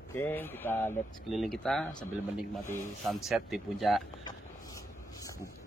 Oke, kita lihat sekeliling kita sambil menikmati sunset di puncak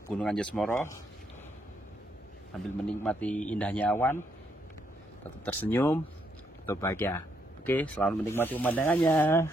Gunung Anjas Moro, sambil menikmati indahnya awan, tetap tersenyum, tetap bahagia. Oke, selalu menikmati pemandangannya.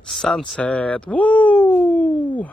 Sunset, wuh,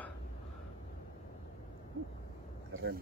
Keren.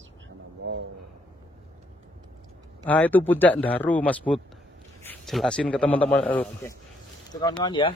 Subhanallah. ah itu puncak Daru, Mas Bud. Jelasin ke teman-teman. Oke. Itu kawan-kawan ya.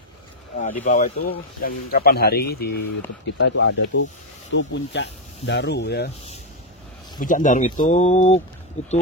Nah, di bawah itu yang kapan hari di YouTube kita itu ada tuh puncak Daru ya. Puncak Daru itu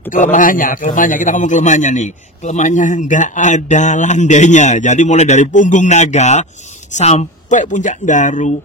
kelemahannya kita ngomong kelemahannya nih. Kelemahannya nggak ada landainya. Jadi mulai dari punggung naga sampai puncak Daru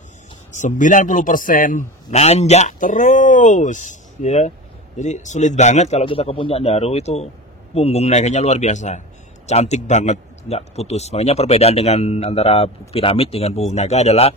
90% nanjak terus ya. Jadi sulit banget kalau kita ke puncak Daru, itu punggung naganya luar biasa. Cantik banget, nggak putus. Makanya perbedaan dengan antara piramid dengan punggung naga adalah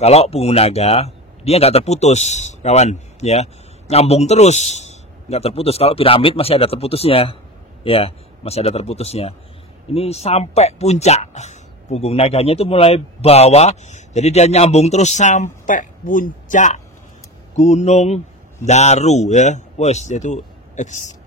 kalau punggung naga dia nggak terputus, kawan ya. Nyambung terus, nggak terputus. Kalau piramid masih ada terputusnya, ya masih ada terputusnya. Ini sampai puncak, punggung naganya itu mulai bawah, jadi dia nyambung terus sampai puncak Gunung Daru ya. Wes itu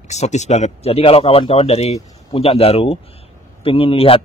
eksotis banget. Jadi kalau kawan-kawan dari puncak Daru pengen lihat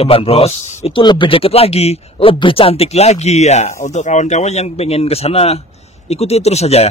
Coban Bros, itu lebih deket lagi, lebih cantik lagi ya. Untuk kawan-kawan yang pengen ke sana, ikuti terus saja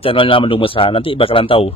channelnya Menung Mesra, nanti bakalan tahu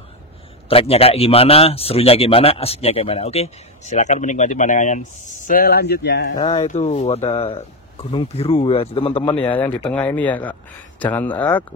treknya kayak gimana, serunya gimana, asiknya kayak gimana. Oke, silakan menikmati pandangan selanjutnya. Nah itu ada Gunung Biru ya teman-teman ya, yang di tengah ini ya Kak. Jangan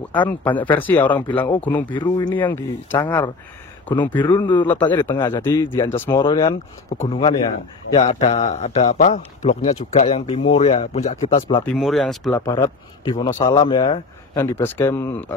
kan banyak versi ya, orang bilang oh Gunung Biru ini yang di Cangar. Gunung Biru itu letaknya di tengah, jadi di Anjas Moro ini kan pegunungan ya. Ya ada apa bloknya juga yang timur ya, puncak kita sebelah timur, yang sebelah barat di Wonosalam ya, yang di base camp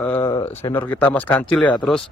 senior kita Mas Kancil ya. Terus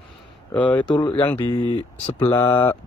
itu yang di sebelah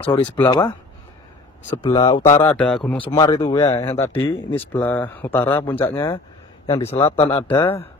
apa? Sebelah utara ada Gunung Semar itu ya, yang tadi ini sebelah utara puncaknya. Yang di selatan ada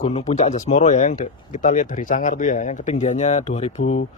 Gunung Puncak Anjas Moro ya, yang kita lihat dari Cangar tuh ya, yang ketinggiannya 2200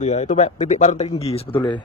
itu ya. Itu titik paling tinggi sebetulnya.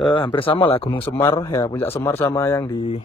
Hampir sama lah Gunung Semar ya, Puncak Semar sama yang di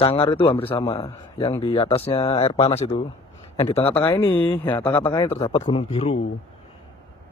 Cangar itu hampir sama. Yang di atasnya air panas itu. Yang di tengah-tengah ini ya, tengah-tengah ini terdapat Gunung Biru.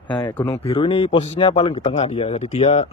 Nah, Gunung Biru ini posisinya paling di tengah dia. Jadi dia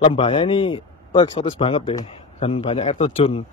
lembahnya ini eksotis banget deh, dan banyak air terjun.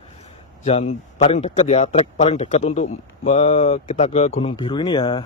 Dan paling dekat ya, trek paling dekat untuk kita ke Gunung Biru ini ya,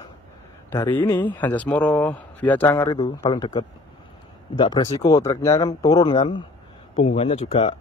dari ini Anjas Moro via Cangar itu paling dekat. Tidak beresiko, treknya kan turun kan, punggungannya juga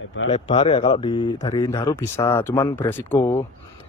lebar ya. Kalau dari Daru bisa, cuman beresiko.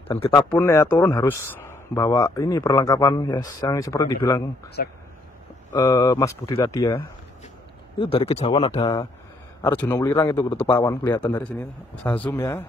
Dan kita pun ya turun harus bawa ini perlengkapan ya, yang seperti dibilang Mas Budi tadi ya. Itu dari kejauhan ada Arjuna Welirang, itu ketutup awan kelihatan dari sini. Saya zoom ya.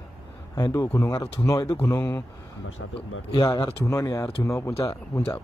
Nah itu Gunung Arjuna, itu gunung Kembar 1, kembar 2. ya Arjuna ini ya, Arjuna puncak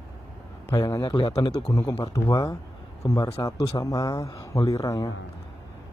bayangannya kelihatan itu gunung kembar 2, kembar 1 sama Welirang ya.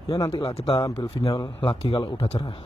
Ya nantilah kita ambil video lagi kalau udah cerah.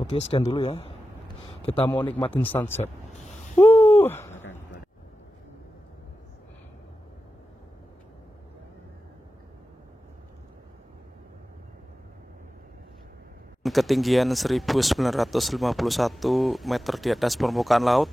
Oke, sekian dulu ya. Kita mau nikmatin sunset. Ketinggian 1951 meter di atas permukaan laut,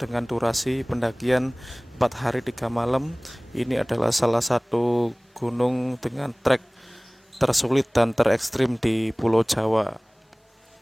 dengan durasi pendakian 4 hari 3 malam. Ini adalah salah satu gunung dengan trek tersulit dan terekstrim di Pulau Jawa.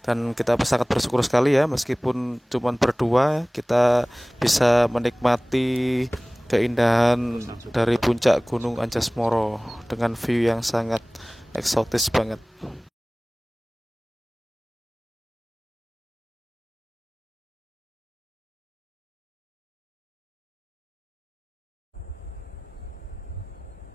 Dan kita sangat bersyukur sekali ya, meskipun cuma berdua, kita bisa menikmati keindahan dari puncak Gunung Anjas Moro dengan view yang sangat eksotis banget.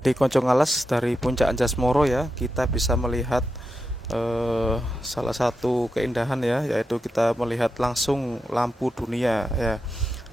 Di Konjong Alas dari puncak Anjas Moro ya, kita bisa melihat salah satu keindahan ya, yaitu kita melihat langsung lampu dunia ya,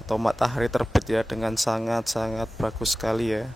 atau matahari terbit ya, dengan sangat-sangat bagus sekali ya.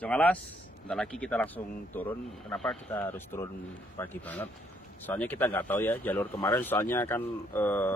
Konjong Alas, bentar lagi kita langsung turun. Kenapa kita harus turun pagi banget? Soalnya kita nggak tahu ya jalur kemarin, soalnya kan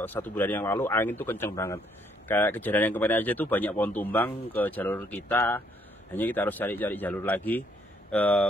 1 bulan yang lalu angin tuh kenceng banget. Kayak kejadian yang kemarin aja tuh banyak pohon tumbang ke jalur kita. Hanya kita harus cari jalur lagi.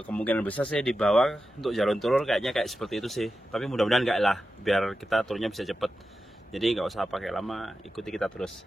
Kemungkinan besar sih di bawah untuk jalur turun kayaknya kayak seperti itu sih. Tapi mudah-mudahan nggak lah, biar kita turunnya bisa cepet. Jadi nggak usah pakai lama, ikuti kita terus.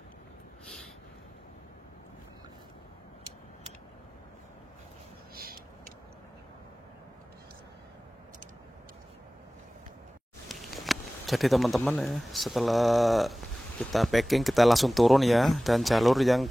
Jadi teman-teman ya, setelah kita packing, kita langsung turun ya. Dan jalur yang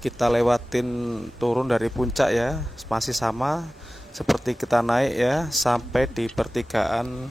kita lewatin turun dari puncak ya, masih sama seperti kita naik ya, sampai di pertigaan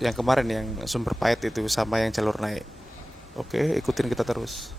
yang kemarin, yang Sumber Pahit itu, sama yang jalur naik. Oke, ikutin kita terus.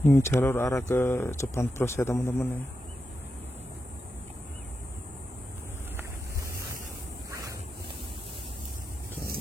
Ini jalur arah ke Coban Bros ya teman-teman ya.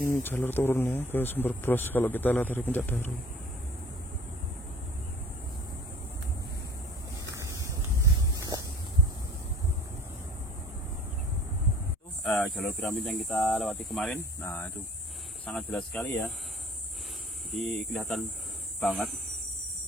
Ini jalur turunnya ke Sumber Bros kalau kita lihat dari puncak Daru. Jalur piramid yang kita lewati kemarin, nah itu sangat jelas sekali ya. Jadi kelihatan banget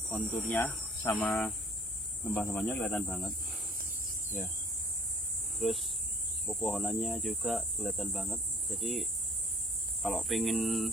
konturnya sama lembah-lembahnya, kelihatan banget. ya. Terus pepohonannya juga kelihatan banget. Jadi kalau pengen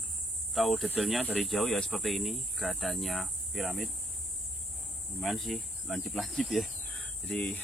tahu detailnya dari jauh ya seperti ini keadaannya piramid. Lumayan sih lancip-lancip ya. Jadi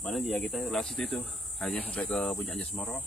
kemarin ya kita lewat situ itu hanya sampai ke puncak Anjas-Moro.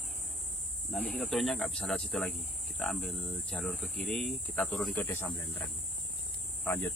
Nanti kita turunnya nggak bisa lewat situ lagi. Kita ambil jalur ke kiri, kita turun ke Desa Blentren. Lanjut.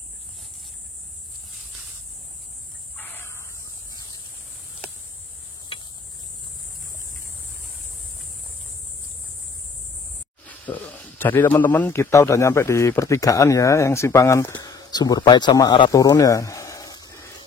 Jadi teman-teman, kita udah nyampe di pertigaan ya, yang simpangan Sumber Pahit sama arah turun ya.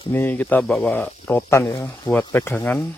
Ini kita bawa rotan ya, buat pegangan.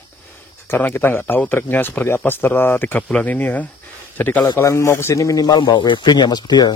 Karena kita nggak tahu treknya seperti apa setelah 3 bulan ini ya. Jadi kalau kalian mau kesini minimal bawa webbing ya Mas Budi ya.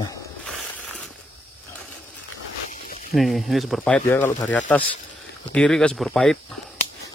Ini Sumber Pahit ya, kalau dari atas ke kiri ke Sumber Pahit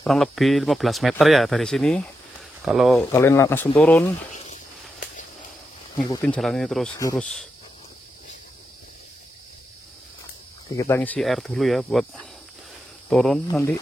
kurang lebih 15 meter ya dari sini. Kalau kalian langsung turun, ngikutin jalan ini terus lurus. Oke, kita ngisi air dulu ya buat turun nanti.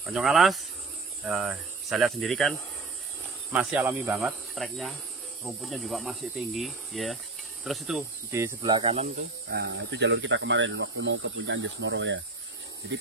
Konjong Alas, bisa lihat sendiri kan, masih alami banget treknya, rumputnya juga masih tinggi ya. Terus itu di sebelah kanan tuh, nah itu jalur kita kemarin waktu mau ke puncak Anjas-Moro ya. Jadi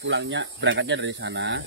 berangkatnya dari sana,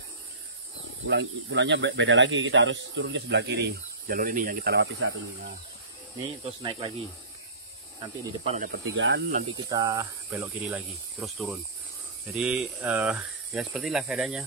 pulangnya beda lagi, kita harus turun ke sebelah kiri, jalur ini yang kita lewati saat ini. Nah, ini terus naik lagi, nanti di depan ada pertigaan, nanti kita belok kiri lagi, terus turun. Jadi ya sepertilah keadaannya,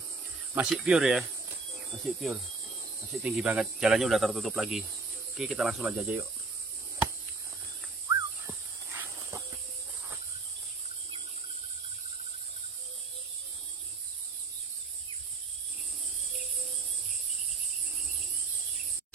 masih pure ya, masih tinggi banget, jalannya udah tertutup lagi. Oke, kita langsung aja yuk.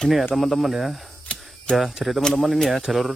Ini ya teman-teman ya. Ya, jadi teman-teman ini ya jalur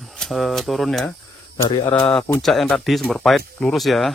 turun ya. Dari arah puncak yang tadi Sumber Pahit lurus ya.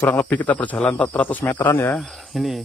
Kurang lebih kita berjalan 400 meteran ya. Ini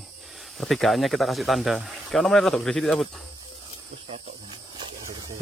pertigaannya kita kasih tanda. Kayak namanya rada gede sini abut.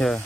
Ya.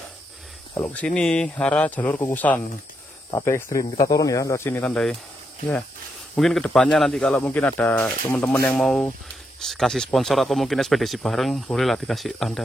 Kalau ke sini arah jalur kukusan. Tapi ekstrim. Kita turun ya lewat sini tandai. Ya. Mungkin kedepannya nanti kalau mungkin ada teman-teman yang mau kasih sponsor atau mungkin ekspedisi bareng, bolehlah dikasih tanda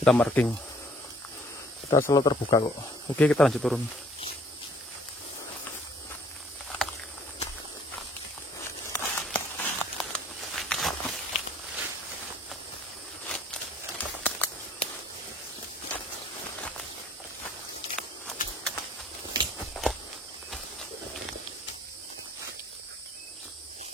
kita marking. Kita selalu terbuka kok. Oke, kita lanjut turun.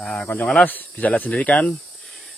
Nah, Konjong Alas bisa lihat sendiri kan,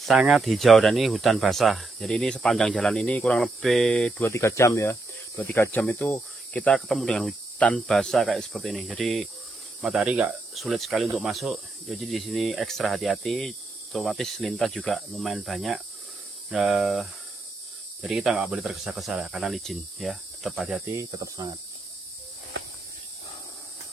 sangat hijau dan ini hutan basah. Jadi ini sepanjang jalan ini kurang lebih 2-3 jam ya. 2-3 jam itu kita ketemu dengan hutan basah kayak seperti ini. Jadi matahari nggak sulit sekali untuk masuk. Jadi di sini ekstra hati-hati, otomatis lintas juga lumayan banyak. Jadi kita nggak boleh tergesa-gesa karena licin ya. Tetap hati-hati, tetap semangat.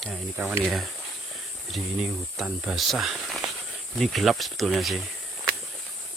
Nah ini kawan ya, jadi ini hutan basah, ini gelap sebetulnya sih,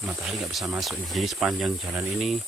matahari nggak bisa masuk. Jadi sepanjang jalan ini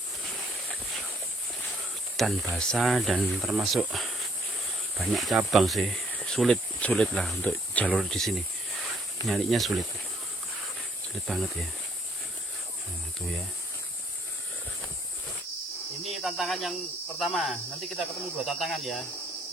hutan basah dan termasuk banyak cabang sih, sulit lah untuk jalur di sini, nyarinya sulit banget ya. Nah, tuh ya. Ini tantangan yang pertama, nanti kita ketemu 2 tantangan ya.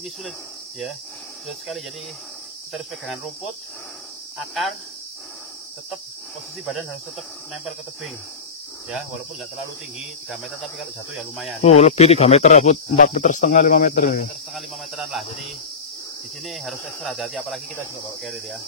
Ini sulit ya, sulit sekali. Jadi kita harus pegangan rumput, akar, tetap posisi badan harus tetap nempel ke tebing ya, walaupun nggak terlalu tinggi 3 meter, tapi kalau jatuh ya lumayan. Oh ya. Lebih 3 meter, 4,5 meter, 5 meter. 5 meteran lah. Jadi di sini harus ekstra hati-hati, apalagi kita juga bawa carrier ya.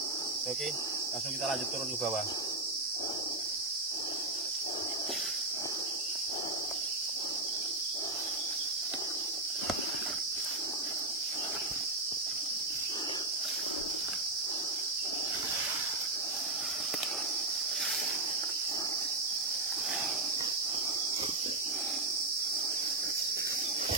Oke, langsung kita lanjut turun ke bawah.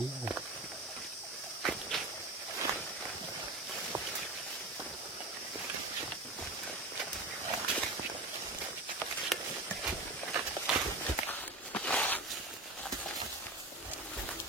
bambu.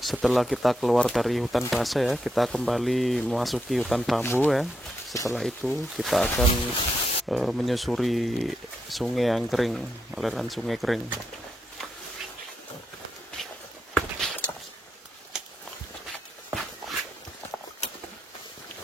Setelah kita keluar dari hutan basah ya, kita kembali memasuki hutan bambu ya. Setelah itu kita akan menyusuri sungai yang kering, aliran sungai kering.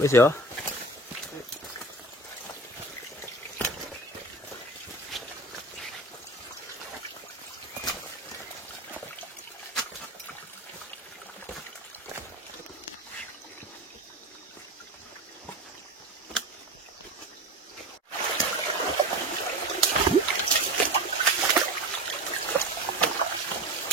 Wes ya.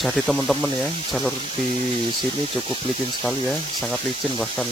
Jadi teman-teman ya, jalur di sini cukup licin sekali ya, sangat licin, bahkan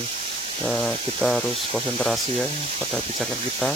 kita harus konsentrasi ya pada pijakan kita,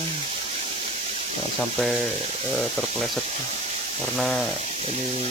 jangan sampai terpeleset karena ini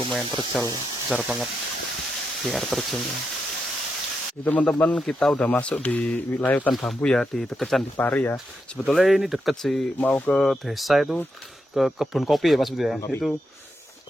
lumayan terjal, besar banget di air terjunnya. Teman-teman, kita udah masuk di wilayah hutan bambu ya, di dekat Candi Pari ya. Sebetulnya ini deket sih, mau ke desa itu, ke kebun kopi ya Mas Budi ya. Itu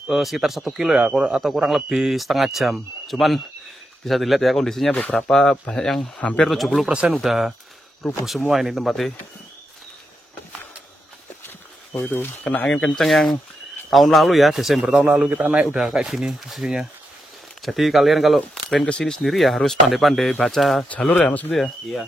sekitar 1 kilo ya, atau kurang lebih setengah jam. Cuman bisa dilihat ya kondisinya, beberapa banyak yang hampir 70% udah rubuh semua ini tempatnya. Oh itu kena angin kenceng yang tahun lalu ya, Desember tahun lalu kita naik udah kayak gini posisinya. Jadi kalian kalau pengen kesini sendiri ya harus pandai-pandai baca jalur ya Mas Budi ya. Iya.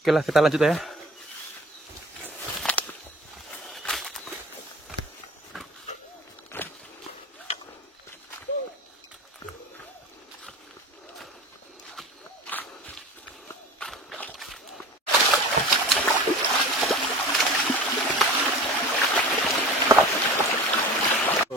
Oke lah, kita lanjut ya.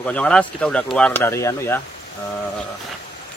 Konyong alas, kita udah keluar dari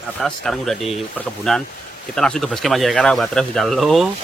atas, sekarang udah di perkebunan. Kita langsung ke base camp aja ya, karena baterai sudah low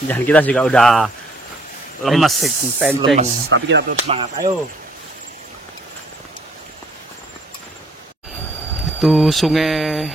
dan kita juga udah lemes. Tapi kita tetap semangat, ayo. Itu sungai.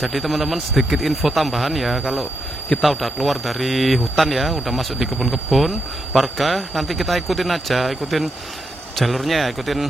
Jadi teman-teman, sedikit info tambahan ya, kalau kita udah keluar dari hutan ya, udah masuk di kebun-kebun warga, nanti kita ikutin jalurnya, ikutin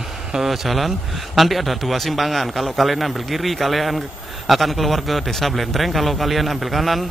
jalan. Nanti ada 2 simpangan. Kalau kalian ambil kiri, kalian akan keluar ke desa Blentreng. Kalau kalian ambil kanan,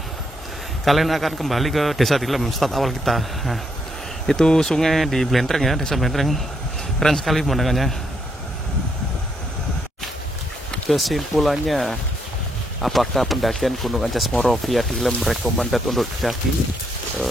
kalian akan kembali ke desa Tilem, start awal kita. Nah, itu sungai di Blentreng ya, desa Blentreng. Keren sekali pemandangannya. Kesimpulannya, apakah pendakian Gunung Anjas Moro via Tilem recommended untuk didaki?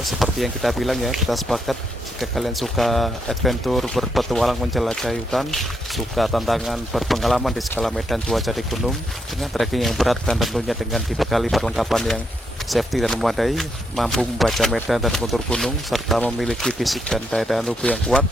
Seperti yang kita bilang ya, kita sepakat jika kalian suka adventure, berpetualang menjelajahi hutan, suka tantangan berpengalaman di skala medan cuaca di gunung dengan trekking yang berat dan tentunya dengan dibekali perlengkapan yang safety dan memadai, mampu membaca medan dan kontur gunung, serta memiliki fisik dan daya tahan tubuh yang kuat,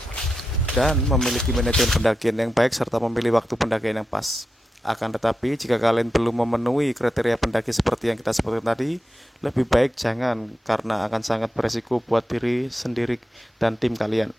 dan memiliki manajemen pendakian yang baik serta memilih waktu pendakian yang pas. Akan tetapi, jika kalian belum memenuhi kriteria pendaki seperti yang kita sebutkan tadi, lebih baik jangan, karena akan sangat beresiko buat diri sendiri dan tim kalian.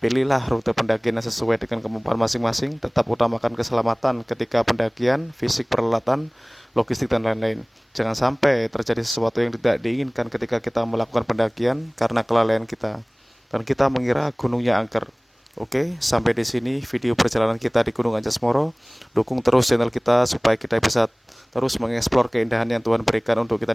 Pilihlah rute pendakian yang sesuai dengan kemampuan masing-masing, tetap utamakan keselamatan ketika pendakian, fisik, peralatan, logistik, dan lain-lain. Jangan sampai terjadi sesuatu yang tidak diinginkan ketika kita melakukan pendakian karena kelalaian kita, dan kita mengira gunungnya angker. Oke, sampai di sini video perjalanan kita di Gunung Anjas Moro. Dukung terus channel kita supaya kita bisa terus mengeksplor keindahan yang Tuhan berikan untuk kita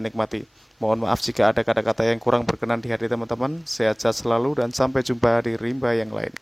nikmati. Mohon maaf jika ada kata-kata yang kurang berkenan di hati teman-teman. Sehat-sehat selalu dan sampai jumpa di rimba yang lain.